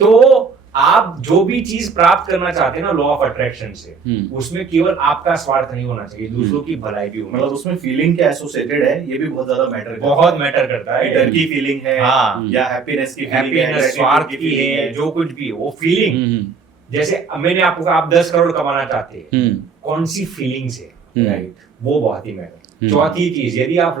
तो आप जो भी चीज प्राप्त करना चाहते हैं ना लॉ ऑफ अट्रैक्शन से, उसमें केवल आपका स्वार्थ नहीं होना चाहिए, दूसरों की भलाई भी होनी मतलब उसमें फीलिंग क्या एसोसिएटेड है ये भी बहुत ज्यादा मैटर बहुत मैटर करता है। डर की फीलिंग है हाँ, या हैप्पीनेस की फीलिंग हैप्पीनेस, स्वार्थ की है, जो कुछ भी वो फीलिंग। जैसे मैंने आपको कहा आप 10 करोड़ कमाना चाहते हैं, कौन सी फीलिंग्स है, राइट, वो बहुत ही मैटर। चौथी चीज, यदि आप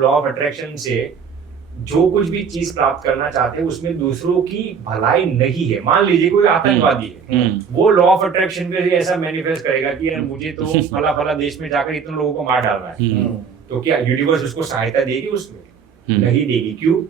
लॉ ऑफ अट्रैक्शन से जो कुछ भी चीज प्राप्त करना चाहते हैं उसमें दूसरों की भलाई नहीं है, मान लीजिए कोई आतंकवादी है, वो लॉ ऑफ अट्रैक्शन पे ऐसा मैनिफेस्ट करेगा कि यार मुझे तो फला फला देश में जाकर इतने लोगों को मार डालना है, तो क्या यूनिवर्स उसको सहायता देगी? उसमें नहीं देगी। क्यों?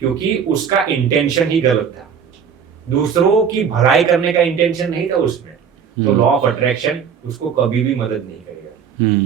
क्योंकि उसका इंटेंशन ही गलत था, दूसरों की भलाई करने का इंटेंशन नहीं था उसमें, तो लॉ ऑफ अट्रैक्शन उसको कभी भी मदद नहीं करेगा।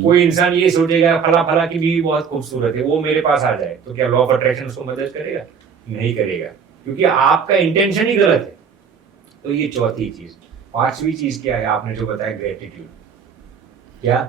कोई इंसान ये सोचेगा फला फला की बीवी बहुत खूबसूरत है, वो मेरे पास आ जाए, तो क्या लॉ ऑफ अट्रैक्शन उसको मदद करेगा? नहीं करेगा, क्योंकि आपका इंटेंशन ही गलत है। तो ये चौथी चीज। पांचवी चीज क्या है आपने जो बताया, ग्रेटिट्यूड। क्या?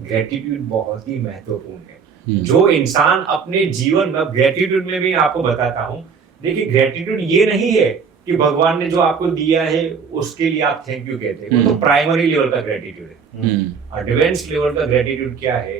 ग्रेटिट्यूड बहुत ही महत्वपूर्ण है। जो इंसान अपने जीवन में, ग्रेटिट्यूड में भी आपको बताता हूं, देखिए ग्रेटिट्यूड ये नहीं है कि भगवान ने जो आपको दिया है उसके लिए आप थैंक यू कहते हैं, वो तो प्राइमरी लेवल का ग्रेटिट्यूड है। एडवांस लेवल का ग्रेटिट्यूड क्या है?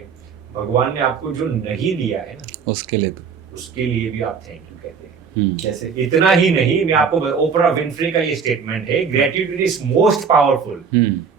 भगवान ने आपको जो नहीं दिया है ना उसके लिए भी आप थैंक यू कहते हैं। जैसे इतना ही नहीं, मैं आपको, ओपरा विनफ्रे का ये स्टेटमेंट है, gratitude is most powerful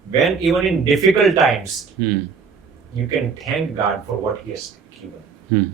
when even in difficult times you can thank God for what he has given.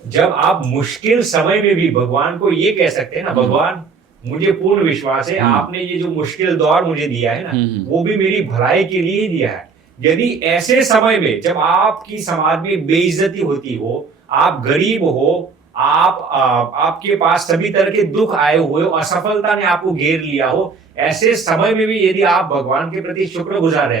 जब आप मुश्किल समय में भी भगवान को ये कह सकते हैं ना, भगवान मुझे पूर्ण विश्वास है आपने ये जो मुश्किल दौर मुझे दिया है ना, वो भी मेरी भलाई के लिए ही दिया है। यदि ऐसे समय में जब आपकी समाज में बेइज्जती होती हो, आप गरीब हो, आपके पास सभी तरह के दुख आए हुए हो, असफलता ने आपको घेर लिया हो, ऐसे समय में भी यदि आप भगवान के प्रति शुक्रगुजार रह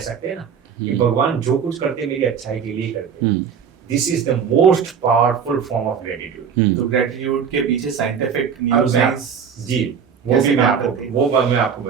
सकते हैं ना, कि भगवान जो कुछ करते मेरी अच्छाई के लिए करते हैं, this is the most powerful form of gratitude. तो ग्रेटिट्यूड के पीछे साइंटिफिक न्यूरोसाइंस जी वो भी मैं आपको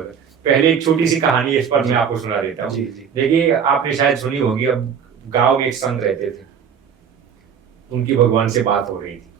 पहले एक छोटी सी कहानी इस पर मैं आपको सुना देता हूँ। देखिए आपने शायद सुनी होगी, अब गांव में एक संत रहते थे, उनकी भगवान से बात हो रही थी,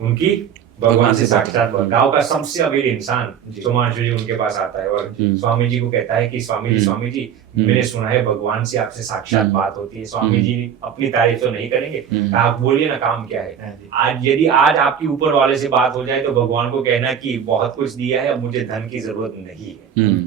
उनकी भगवान से साक्षात। गांव का सबसे अमीर इंसान सोमांशु जी उनके पास आता है और स्वामी जी को कहता है कि स्वामी जी मैंने सुना है भगवान से आपसे साक्षात बात होती है। स्वामी जी अपनी तारीफ तो नहीं करेंगे, आप बोलिए ना काम क्या है। यदि आज आपकी ऊपर वाले से बात हो जाए तो भगवान को कहना कि बहुत कुछ दिया है, अब मुझे धन की जरूरत नहीं है।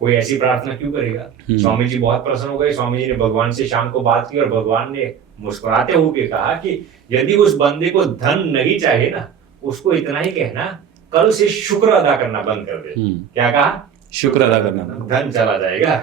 कोई ऐसी प्रार्थना क्यों करेगा? स्वामी जी बहुत प्रसन्न हो गए। स्वामी जी ने भगवान से शाम को बात की और भगवान ने मुस्कुराते हुए कहा कि यदि उस बंदे को धन नहीं चाहिए ना, उसको इतना ही कहना, कल से शुक्र अदा करना बंद कर दे। क्या कहा? शुक्र अदा करना, धन चला जाएगा।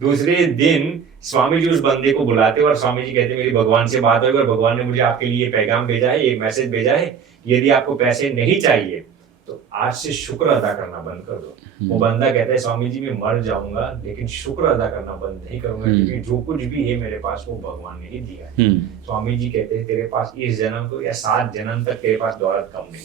दूसरे दिन स्वामी जी उस बंदे को बुलाते और स्वामी जी कहते मेरी भगवान से बात हुई और भगवान ने मुझे आपके लिए पैगाम भेजा है, ये मैसेज भेजा है, यदि आपको पैसे नहीं चाहिए तो आज से शुक्र अदा करना बंद कर दो। वो बंदा कहता है स्वामी जी मैं मर जाऊंगा लेकिन शुक्र अदा करना बंद नहीं करूंगा, क्योंकि जो कुछ भी है मेरे पास वो भगवान ने ही दिया है। स्वामी जी कहते हैं तेरे पास इस जन्म को या 7 जन्म तक तेरे पास दौलत कम नहीं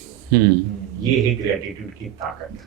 होगी। ये है ग्रेटिट्यूड की ताकत।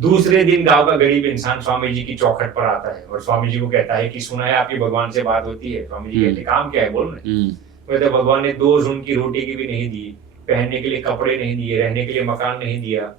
दूसरे दिन गांव का गरीब इंसान स्वामी जी की चौखट पर आता है और स्वामी जी को कहता है कि सुना है आपकी भगवान से बात होती है। स्वामी जी कहते काम क्या है बोलो ना। कहते भगवान ने 2 जून की रोटी की भी नहीं दी, पहनने के लिए कपड़े नहीं दिए, रहने के लिए मकान नहीं दिया,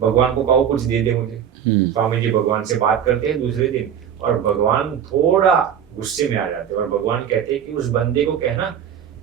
भगवान को कहो कुछ दे दे मुझे। स्वामी जी भगवान से बात करते हैं दूसरे दिन और भगवान थोड़ा गुस्से में आ जाते हैं और भगवान कहते हैं कि उस बंदे को कहना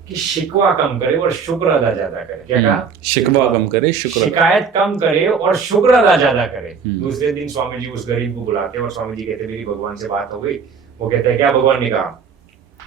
कि शिकवा कम करे और शुक्र अदा ज्यादा करे। क्या कहा? शिकवा कम करे, शुक्र, शिकायत कम करे और शुक्र अदा ज्यादा करे। दूसरे दिन स्वामी जी उस गरीब को बुलाते हैं और स्वामी जी कहते मेरी भगवान से बात हो गई। वो कहते हैं क्या भगवान ने कहा?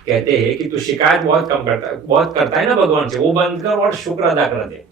कहते हैं कि तू शिकायत बहुत करता है ना भगवान से, वो बंद कर और शुक्र अदा कर दे।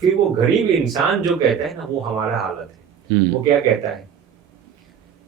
फिर वो गरीब इंसान जो कहता है ना, वो हमारा हालत है। वो क्या कहता है?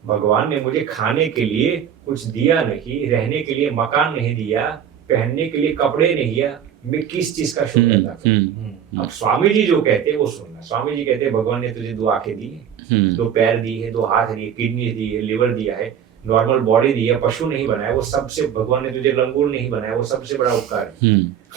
भगवान ने मुझे खाने के लिए कुछ दिया नहीं, रहने के लिए मकान नहीं दिया, पहनने के लिए कपड़े नहीं दिया, मैं किस चीज का शुक्र अदा करूं? अब स्वामी जी जो कहते हैं वो सुनना। स्वामी जी कहते हैं भगवान ने तुझे 2 आंखें दी है, 2 पैर दी है, 2 हाथ दिए, किडनी दी है, लिवर दिया है, नॉर्मल बॉडी दी है, पशु नहीं बनाया, वो सबसे, भगवान ने तुझे लंगूर नहीं बनाया, वो सबसे बड़ा उपकार है।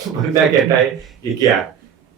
बंदा कहता है कि क्या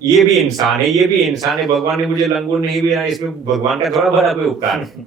ये भी इंसान है, ये भी इंसान है, भगवान ने मुझे लंगूर नहीं बनाया, इसमें भगवान का थोड़ा बड़ा कोई उपकार है।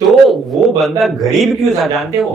तो वो बंदा गरीब क्यों था जानते हो?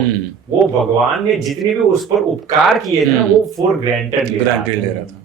वो भगवान ने जितने भी उस पर उपकार किए थे ना, वो फॉर ग्रांटेड ले रहा था।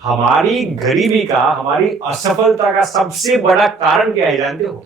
हमारी गरीबी का, हमारी असफलता का सबसे बड़ा कारण क्या है जानते हो?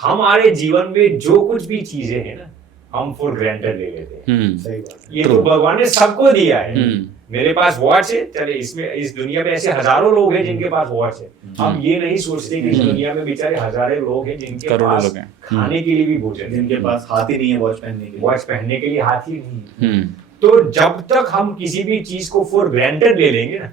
हमारे जीवन में जो कुछ भी चीजें हैं ना, हम फॉर ग्रांटेड ले लेते हैं। सही बात है। ये तो भगवान ने सबको दिया है। मेरे पास वॉच है, चले इसमें इस दुनिया में ऐसे हजारों लोग हैं जिनके पास वॉच है। हम ये नहीं सोचते कि इस दुनिया में बेचारे हजारों लोग हैं जिनके पास खाने के लिए भी भोजन, जिनके पास हाथ ही नहीं है वॉच पहनने के लिए, वॉच पहनने के लिए हाथ ही नहीं है। तो जब तक हम किसी भी चीज को फॉर ग्रांटेड ले लेंगे ना,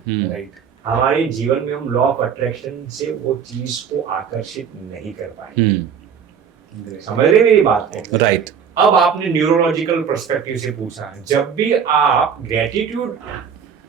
राइट, हमारे जीवन में हम लॉ ऑफ अट्रैक्शन से वो चीज को आकर्षित नहीं कर पाएंगे। समझ रहे मेरी बात है? राइट। अब आपने न्यूरोलॉजिकल पर्सपेक्टिव से पूछा, जब भी आप ग्रेटिट्यूड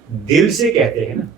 दिल से कहते हैं ना,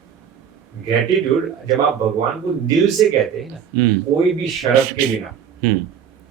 ग्रेटिट्यूड जब आप भगवान को दिल से कहते हैं ना, कोई भी शर्त के बिना,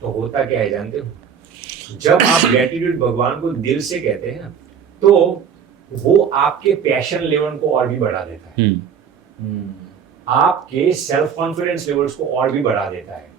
तो होता क्या है जानते हो? जब आप ग्रेटिट्यूड भगवान को दिल से कहते हैं ना, तो वो आपके पैशन लेवल को और भी बढ़ा देता है, आपके सेल्फ कॉन्फिडेंस लेवल्स को और भी बढ़ा देता है,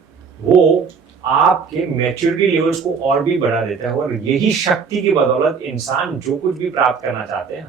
वो आपके मैच्योरिटी लेवल्स को और भी बढ़ा देता है। और यही शक्ति की बदौलत इंसान जो कुछ भी प्राप्त करना चाहते हैं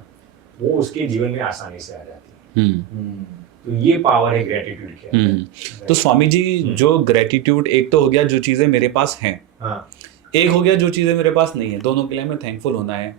वो उसके जीवन में आसानी से आ जाती है। तो ये पावर है ग्रेटिट्यूड की। तो स्वामी जी, जो ग्रेटिट्यूड, एक तो हो गया जो चीजें मेरे पास हैं, हाँ, एक हो गया जो चीजें मेरे पास नहीं है, दोनों के लिए हमें थैंकफुल होना है।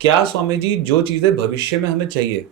क्या स्वामी जी जो चीजें भविष्य में हमें चाहिए,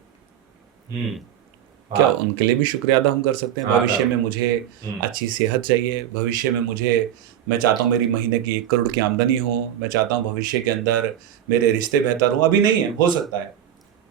क्या उनके लिए भी शुक्रिया अदा हम कर सकते हैं? भविष्य में मुझे अच्छी सेहत चाहिए, भविष्य में मैं चाहता हूँ मेरी महीने की 1 करोड़ की आमदनी हो, मैं चाहता हूँ भविष्य के अंदर मेरे रिश्ते बेहतर हो, अभी नहीं है, हो सकता है,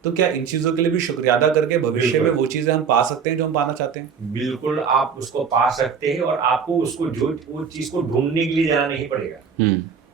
तो क्या इन चीजों के लिए भी शुक्रिया अदा करके भविष्य में वो चीजें हम पा सकते हैं जो हम पाना चाहते हैं? बिल्कुल, आप उसको पा सकते हैं और आपको उसको वो चीज को ढूंढने के लिए जाना नहीं पड़ेगा।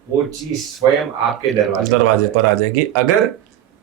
वो चीज स्वयं आपके दरवाजे पर आ जाएगी, अगर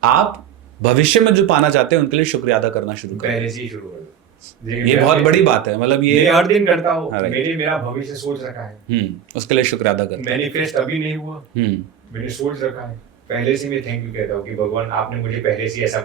आप भविष्य में जो पाना चाहते हैं उनके लिए शुक्रिया अदा करना शुरू करें। पहले से ही शुरू कर दो। ये बहुत बड़ी बात है, मतलब ये हर दिन करता हूँ, मेरा भविष्य सोच रखा है, उसके लिए शुक्रिया अदा करते हैं। मैनिफेस्ट अभी नहीं हुआ, मैंने सोच रखा है, पहले से मैं थैंक यू कहता हूँ कि भगवान आपने मुझे पहले से ऐसा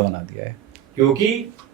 बना दिया है। क्योंकि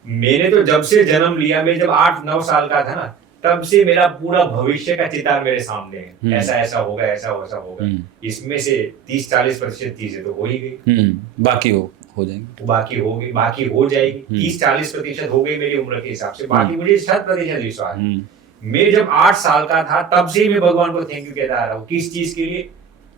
मैंने तो जब से जन्म लिया, मैं जब 8-9 साल का था ना, तब से मेरा पूरा भविष्य का चितार मेरे सामने है, ऐसा ऐसा होगा, ऐसा वैसा होगा। इसमें से 30-40% चीजें तो हो ही गई, बाकी हो जाएंगी, बाकी हो जाएगी। 30-40% हो गई मेरी उम्र के हिसाब से, बाकी मुझे 60% विश्वास है। मैं जब 8 साल का था तब से ही मैं भगवान को थैंक यू कहता आ रहा हूँ। किस चीज के लिए?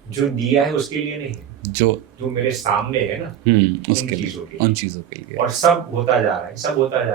जो दिया है उसके लिए नहीं, जो मेरे सामने है ना, उसके लिए, उन चीजों के लिए। और सब होता जा रहा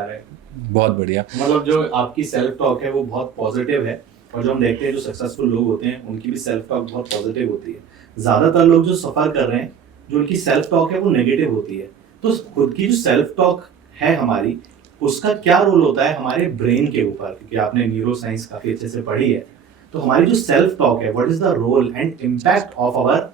है। बहुत बढ़िया। मतलब जो आपकी सेल्फ टॉक है वो बहुत पॉजिटिव है, और जो हम देखते हैं जो सक्सेसफुल लोग होते हैं उनकी भी सेल्फ टॉक बहुत पॉजिटिव होती है। ज्यादातर लोग जो सफर कर रहे हैं, जो उनकी सेल्फ टॉक है वो नेगेटिव होती है। तो खुद की जो सेल्फ टॉक है हमारी, उसका क्या रोल होता है हमारे ब्रेन के ऊपर? क्योंकि आपने न्यूरो साइंस काफी अच्छे से पढ़ी है, तो हमारी जो सेल्फ टॉक है, what is the role and impact of our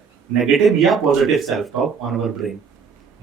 negative या positive self talk on our brain?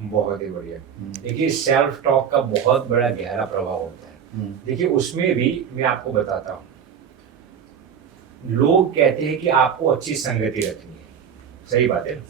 बहुत ही बढ़िया। देखिए, सेल्फ टॉक का बहुत बड़ा गहरा प्रभाव होता है। देखिए, उसमें भी मैं आपको बताता हूँ, लोग कहते हैं कि आपको अच्छी संगति रखनी है, सही बात है।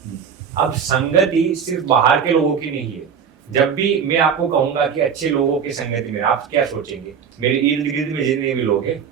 अब संगति सिर्फ बाहर के लोगों की नहीं है। जब भी मैं आपको कहूंगा कि अच्छे लोगों की संगति में, आप क्या सोचेंगे? मेरे इर्द गिर्द में जितने भी लोग हैं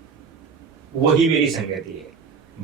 वही मेरी संगति है।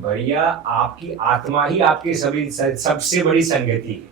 भैया, आपकी आत्मा ही आपकी सबसे बड़ी संगति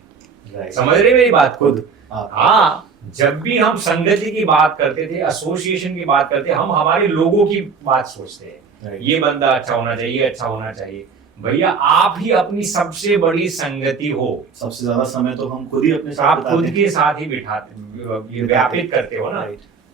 है। समझ रहे मेरी बात? खुद हाँ, जब भी हम संगति की बात करते थे, एसोसिएशन की बात करते, हम हमारे लोगों की बात सोचते हैं, ये बंदा अच्छा होना चाहिए, अच्छा होना चाहिए। भैया, आप ही अपनी सबसे बड़ी संगति हो। सबसे ज्यादा समय तो हम खुद ही अपने साथ, आप खुद के साथ ही बिठाते, व्यापित करते हो ना।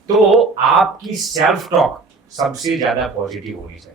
तो आपकी सेल्फ टॉक सबसे ज्यादा पॉजिटिव होनी चाहिए,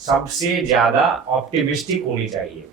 सबसे ज्यादा ऑप्टिमिस्टिक होनी चाहिए।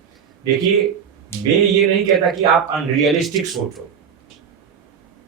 देखिए, मैं ये नहीं कहता कि आप अनरियलिस्टिक सोचो,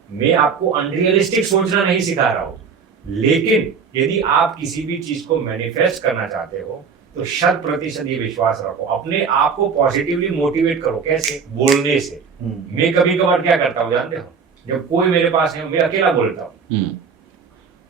मैं आपको अनरियलिस्टिक सोचना नहीं सिखा रहा हूं, लेकिन यदि आप किसी भी चीज को मैनिफेस्ट करना चाहते हो तो 100% ये विश्वास रखो, अपने आप को पॉजिटिवली मोटिवेट करो। कैसे? बोलने से। मैं कभी कभार क्या करता हूँ जानते हो? जब कोई मेरे पास है, मैं अकेला बोलता हूँ।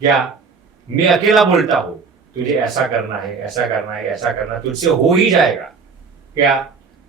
क्या? मैं अकेला बोलता हूँ, तुझे ऐसा करना है, ऐसा करना है, ऐसा करना, तुझसे हो ही जाएगा। क्या?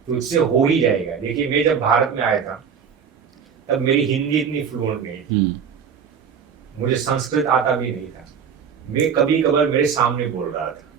तुझसे हो ही जाएगा। देखिए, मैं जब भारत में आया था तब मेरी हिंदी इतनी फ्लुएंट नहीं थी, मुझे संस्कृत आता भी नहीं था। मैं कभी कभार मेरे सामने बोल रहा था।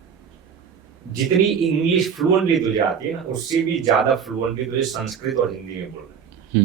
जितनी इंग्लिश फ्लुएंटली तुझे आती है ना, उससे भी ज्यादा फ्लुएंटली तुझे संस्कृत और हिंदी में बोलना है।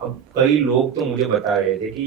अब कई लोग तो मुझे बता रहे थे कि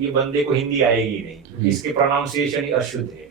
ये बंदे को हिंदी आएगी नहीं, इसके प्रोनाउंसिएशन ही अशुद्ध है,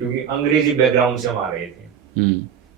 क्योंकि अंग्रेजी बैकग्राउंड से हम आ रहे थे।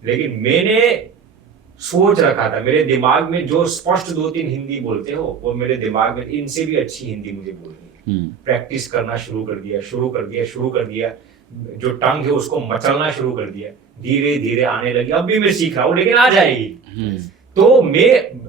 लेकिन मैंने सोच रखा था, मेरे दिमाग में जो स्पष्ट 2-3 हिंदी बोलते हो वो मेरे दिमाग में इनसे भी अच्छी हिंदी मुझे बोलनी है। प्रैक्टिस करना शुरू कर दिया, जो टंग है उसको मचलना शुरू कर दिया, धीरे धीरे आने लगी। अब भी मैं सीख रहा हूँ, लेकिन आ जाएगी। तो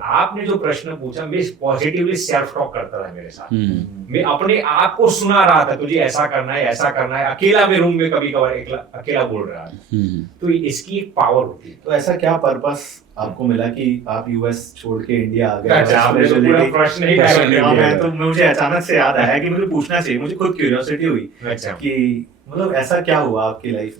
आपने जो प्रश्न पूछा, मैं पॉजिटिवली सेल्फ टॉक करता था मेरे साथ। मैं अपने आप को सुना रहा था, तुझे ऐसा करना है, अकेला में रूम में कभी कभार अकेला बोल रहा है। तो इसकी एक पावर होती है। तो ऐसा क्या पर्पस आपको मिला कि आप यूएस छोड़ के इंडिया आ गए? अच्छा, आपने तो पूरा प्रश्न ही कर दिया। तो मुझे अचानक से याद आया कि मुझे पूछना चाहिए, मुझे खुद क्यूरियोसिटी हुई कि मतलब ऐसा क्या हुआ आपकी लाइफ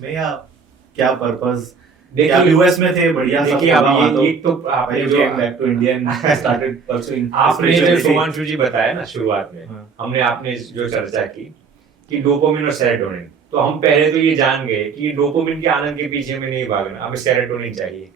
में, या क्या पर्पस? देखिए, यूएस में थे, बढ़िया सब। देखिए, अब ये तो आपने जो back to India and started pursuing, आपने जो सुमांशु जी बताया ना शुरुआत में, आपने जो चर्चा की कि डोपामिन और सेरोटोनिन, तो हम पहले तो ये जान गए कि डोपामिन के आनंद के पीछे में नहीं भागना, हमें सेरोटोनिन चाहिए।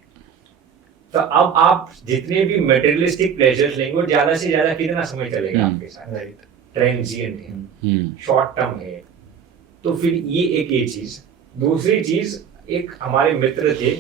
तो अब आप जितने भी मटेरियलिस्टिक प्लेजर्स लेंगे वो ज्यादा से ज्यादा कितना समय चलेगा आपके साथ? राइट, ट्रांजिएंट है, शॉर्ट टर्म है। तो फिर ये चीज। दूसरी चीज, एक हमारे मित्र थे,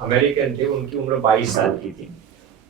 अमेरिकन थे, उनकी उम्र 22 साल की थी।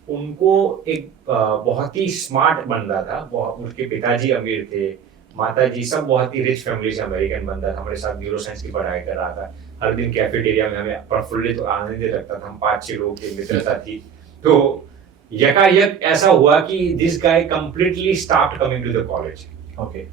उनको एक बहुत ही स्मार्ट बंदा था, उनके पिताजी अमीर थे, माताजी सब बहुत ही रिच फैमिली से अमेरिकन बंदा था, हमारे साथ न्यूरो साइंस की पढ़ाई कर रहा था। हर दिन कैफेटेरिया में हमें प्रफुल्लित और आनंदित रखता था। हम 5-6 लोगों की मित्रता थी। तो यकायक ऐसा हुआ कि this guy completely stopped coming to the college. Okay.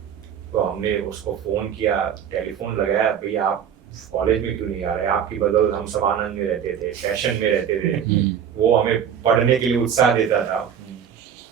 तो हमने उसको फोन किया, टेलीफोन लगाया, भैया आप कॉलेज में क्यों नहीं आ रहे? आपकी बदौलत हम सब आनंद में रहते थे, पैशन में रहते थे, वो हमें पढ़ने के लिए उत्साह देता था।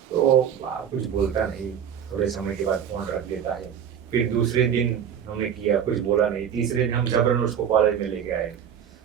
तो कुछ बोलता नहीं, थोड़े समय के बाद फोन रख देता है। फिर दूसरे दिन हमने किया, कुछ बोला नहीं। तीसरे दिन हम जबरन उसको कॉलेज में लेके आए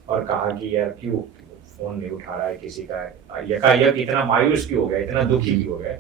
और कहा कि यार क्यों फोन नहीं उठा रहा है किसी का, यकायक इतना मायूस क्यों हो गया, इतना दुखी क्यों हो गया?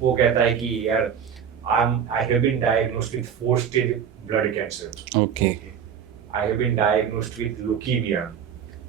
वो कहता है कि यार I have been diagnosed with 4-stage blood cancer. Okay. I have been diagnosed with leukemia,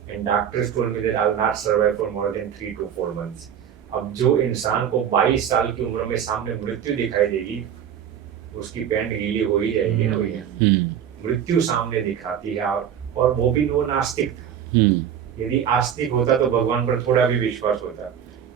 and doctors told me that I will not survive for more than 3 to 4 months. अब जो इंसान को 22 साल की उम्र में सामने मृत्यु दिखाई देगी, उसकी पैंट गीली हो ही जाएगी ना भैया। मृत्यु सामने दिखाती है, और वो भी वो नास्तिक था। यदि आस्तिक होता तो भगवान पर थोड़ा भी विश्वास होता।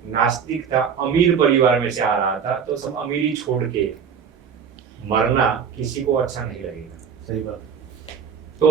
नास्तिक था, अमीर परिवार में से आ रहा था, तो सब अमीरी छोड़ के मरना किसी को अच्छा नहीं लगेगा। सही बात। तो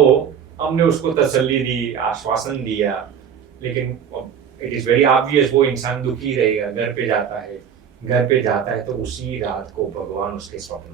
हमने उसको तसल्ली दी, आश्वासन दिया, लेकिन इट इज वेरी ऑब्वियस वो इंसान दुखी रहेगा। घर पे जाता है तो उसी रात को भगवान उसके स्वप्न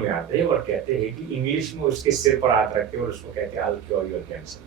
में आते हैं और कहते हैं कि इंग्लिश में उसके सिर पर हाथ रखते हैं और उसको कहते हैं I'll cure your cancer।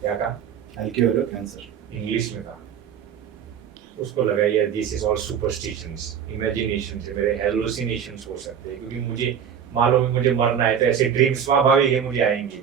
क्या कहा? I'll cure your cancer, English में कहा। उसको लगा यार this is all superstitions, imagination से मेरे हेलुसिनेशंस हो सकते हैं, क्योंकि मुझे मालूम है मुझे मरना है, तो ऐसे ड्रीम स्वाभाविक है मुझे आएंगे।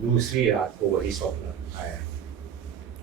दूसरी रात को वही स्वप्न आया।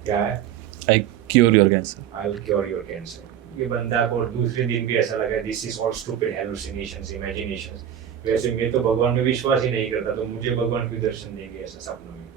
क्या है? I cure your cancer. I'll cure your cancer। ये बंदा को दूसरे दिन भी ऐसा लगा this is all stupid hallucinations, imaginations. वैसे मैं तो भगवान में विश्वास ही नहीं करता, तो मुझे भगवान भी दर्शन देंगे ऐसा सपनों में।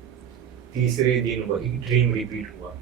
तीसरे दिन वही ड्रीम रिपीट हुआ,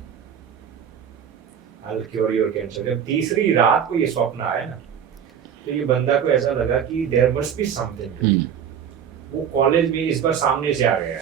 I'll cure your cancer। जब तीसरी रात को ये स्वप्न आया ना, तो ये बंदा को ऐसा लगा कि देयर मस्ट बी समथिंग। वो कॉलेज में इस बार सामने से आ गया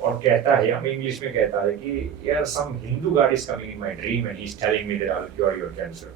और कहता है, हमें इंग्लिश में कहता है कि यार some Hindu god is coming in my dream and he is telling me that I will cure your cancer.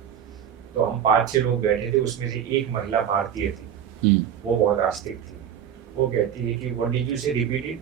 तो हम 5-6 लोग बैठे थे, उसमें से एक महिला भारतीय थी, वो बहुत आस्तिक थी। वो कहती है कि व्हाट डिड यू से, रिपीट इट।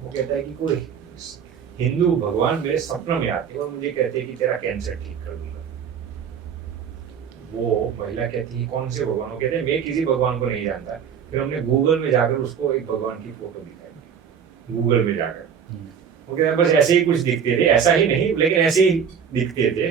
वो कहता है कि कोई हिंदू भगवान मेरे सपनों में आते हैं और मुझे कहते हैं कि तेरा कैंसर ठीक कर दूंगा। वो महिला कहती है कौन से भगवान? वो कहते हैं मैं किसी भगवान को नहीं जानता। फिर हमने गूगल में जाकर उसको एक भगवान की फोटो दिखाई, गूगल में जाकर। वो कहते हैं बस ऐसे ही कुछ दिखते थे, ऐसा ही नहीं लेकिन ऐसे ही दिखते थे।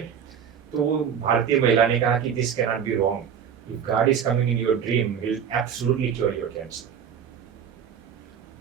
तो वो भारतीय महिला ने कहा कि this can not be wrong, if God is coming in your dream he will absolutely cure your cancer.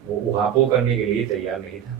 वो उहापो करने के लिए तैयार नहीं था।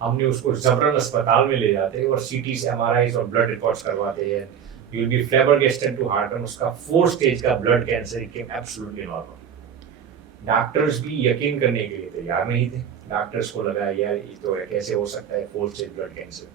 हमने उसको जबरन अस्पताल में ले जाते और सीटीज, एमआरआईज और ब्लड रिकॉर्ड्स करवाते हैं। You will be flabbergasted to heart, और उसका 4 स्टेज का blood cancer came absolutely normal. Doctors भी यकीन करने के लिए तैयार नहीं थे। डॉक्टर्स को लगा यार ये तो कैसे हो सकता है 4 स्टेज ब्लड कैंसर।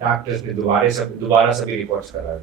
डॉक्टर्स ने दोबारा सभी रिपोर्ट्स कराए,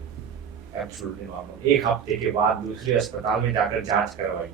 एब्सोल्युटली नॉर्मल। एक हफ्ते के बाद दूसरे अस्पताल में जाकर जांच करवाई,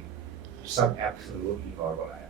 सब एब्सोल्युटली नॉर्मल आया।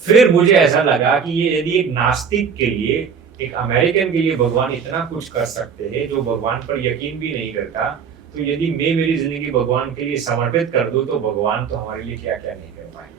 फिर मुझे ऐसा लगा कि ये यदि एक नास्तिक के लिए, एक अमेरिकन के लिए भगवान इतना कुछ कर सकते हैं जो भगवान पर यकीन भी नहीं करता, तो यदि मैं मेरी जिंदगी भगवान के लिए समर्पित कर दूं तो भगवान तो हमारे लिए क्या क्या नहीं कर पाएंगे।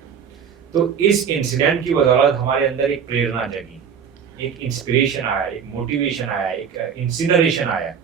तो इस इंसिडेंट की बदौलत हमारे अंदर एक प्रेरणा जगी, एक इंस्पिरेशन आया, एक मोटिवेशन आया, एक इंसिनरेशन आया,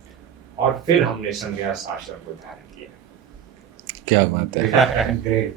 और फिर हमने संन्यास आश्रम को धारण किया। क्या बात है। ग्रेट।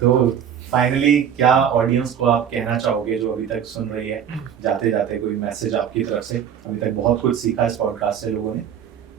तो फाइनली क्या ऑडियंस को आप कहना चाहोगे जो अभी तक सुन रही है, जाते जाते कोई मैसेज आपकी तरफ से? अभी तक बहुत कुछ सीखा इस पॉडकास्ट से लोगों ने,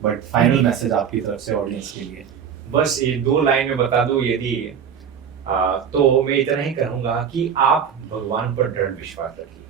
बट फाइनल मैसेज आपकी तरफ से ऑडियंस के लिए? बस ये 2 लाइन में बता दूं यदि तो मैं इतना ही कहूंगा कि आप भगवान पर दृढ़ विश्वास रखिए।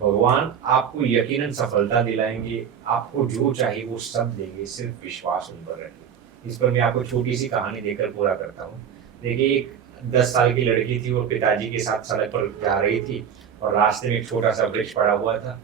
भगवान आपको यकीनन सफलता दिलाएंगे, आपको जो चाहिए वो सब देंगे, सिर्फ विश्वास उन पर रखिए। इस पर मैं आपको छोटी सी कहानी देकर पूरा करता हूँ। देखिए, एक 10 साल की लड़की थी, वो पिताजी के साथ सड़क पर जा रही थी और रास्ते में एक छोटा सा वृक्ष पड़ा हुआ था।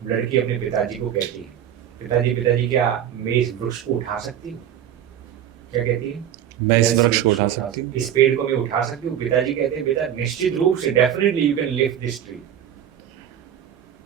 लड़की अपने पिताजी को कहती है, पिताजी क्या मैं इस वृक्ष को उठा सकती हूँ? क्या कहती है? मैं इस वृक्ष को उठा सकती हूँ, इस पेड़ को मैं उठा सकती हूँ? पिताजी कहते हैं, बेटा निश्चित रूप से, definitely you can lift this tree.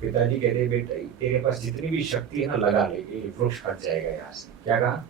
पिताजी कहते हैं, बेटा तेरे पास जितनी भी शक्ति है ना लगा ले, ये वृक्ष हट जाएगा यहाँ से। क्या कहा?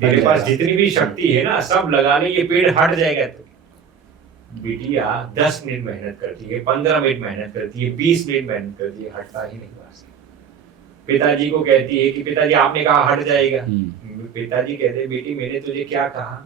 तेरे पास जितनी भी शक्ति है ना सब लगा ले, ये पेड़ हट जाएगा। तो बिटिया 10 मिनट मेहनत करती है, 15 मिनट मेहनत करती है, 20 मिनट मेहनत करती है, हटता ही नहीं वहां से। पिताजी को कहती है कि पिताजी आपने कहा हट जाएगा। पिताजी कहते हैं, बेटी मैंने तुझे क्या कहा,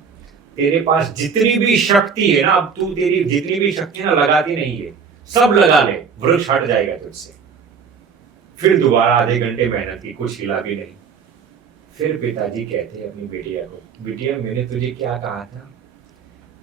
तेरे पास जितनी भी शक्ति है ना, अब तू तेरी जितनी भी शक्ति है ना लगाती नहीं है, सब लगा ले, वृक्ष हट जाएगा तुझसे। फिर दोबारा आधे घंटे मेहनत की, कुछ हिला भी नहीं। फिर पिताजी कहते हैं अपनी बेटिया को, बेटिया मैंने तुझे क्या कहा था,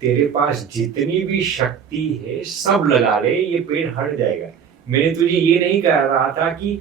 तेरे पास जितनी भी शक्ति है सब लगा ले, ये पेड़ हट जाएगा। मैंने तुझे ये नहीं कह रहा था कि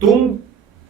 तुम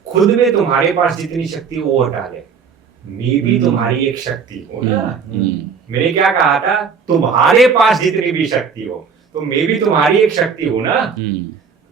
खुद में तुम्हारे पास जितनी शक्ति हो वो हटा ले, मैं भी तुम्हारी एक शक्ति हूं ना। मैंने क्या कहा था, तुम्हारे पास जितनी भी शक्ति हो तो मैं भी तुम्हारी एक शक्ति हूं ना।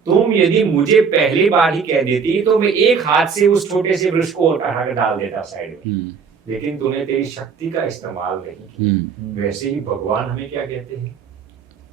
तुम यदि मुझे पहली बार ही कह देती तो मैं एक हाथ से उस छोटे से वृक्ष को उठा कर डाल देता साइड में, लेकिन तूने तेरी शक्ति का इस्तेमाल नहीं किया। वैसे ही भगवान हमें क्या कहते हैं,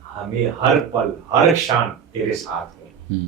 हमें हर पल हर क्षण तेरे साथ हूं,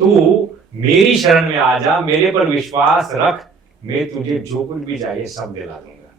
तू मेरी शरण में आ जा, मेरे पर विश्वास रख, मैं तुझे जो कुछ भी चाहिए सब दिला दूंगा।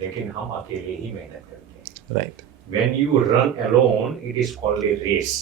लेकिन हम अकेले ही मेहनत करते हैं। Right. When you run alone, it is called a race.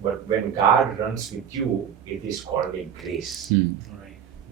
But when God runs with you, it is called a grace.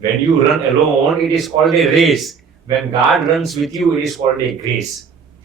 When you run alone, it is called a race. When God runs with you, it is called a grace.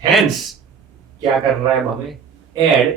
Hence, क्या करना है हमें? Add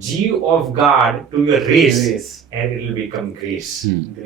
G of God to your race, and it will become grace.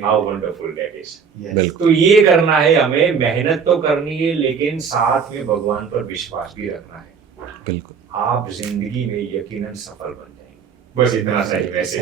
How wonderful that is. Yes. तो ये करना है हमें, मेहनत तो करनी है, लेकिन साथ में भगवान पर विश्वास भी रखना है। बिल्कुल। आप जिंदगी में यकीनन सफल बन जाएंगे। बस इतना सही। वैसे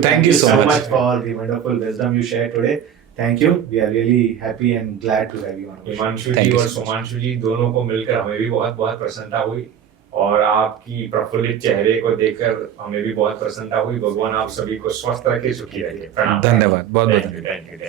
Thank you so much for the wonderful wisdom you shared today. Thank you. We are really happy and glad to have you on. Himanshu जी और सोमांशु जी दोनों को मिलकर हमें भी बहुत बहुत प्रसन्नता हुई, और आपकी प्रफुल्लित चेहरे को देखकर हमें भी बहुत प्रसन्नता हुई। भगवान आप सभी को स्वस्थ रखे, सुखी रखे। प्रणाम। धन्यवाद, बहुत बहुत थैंक यू।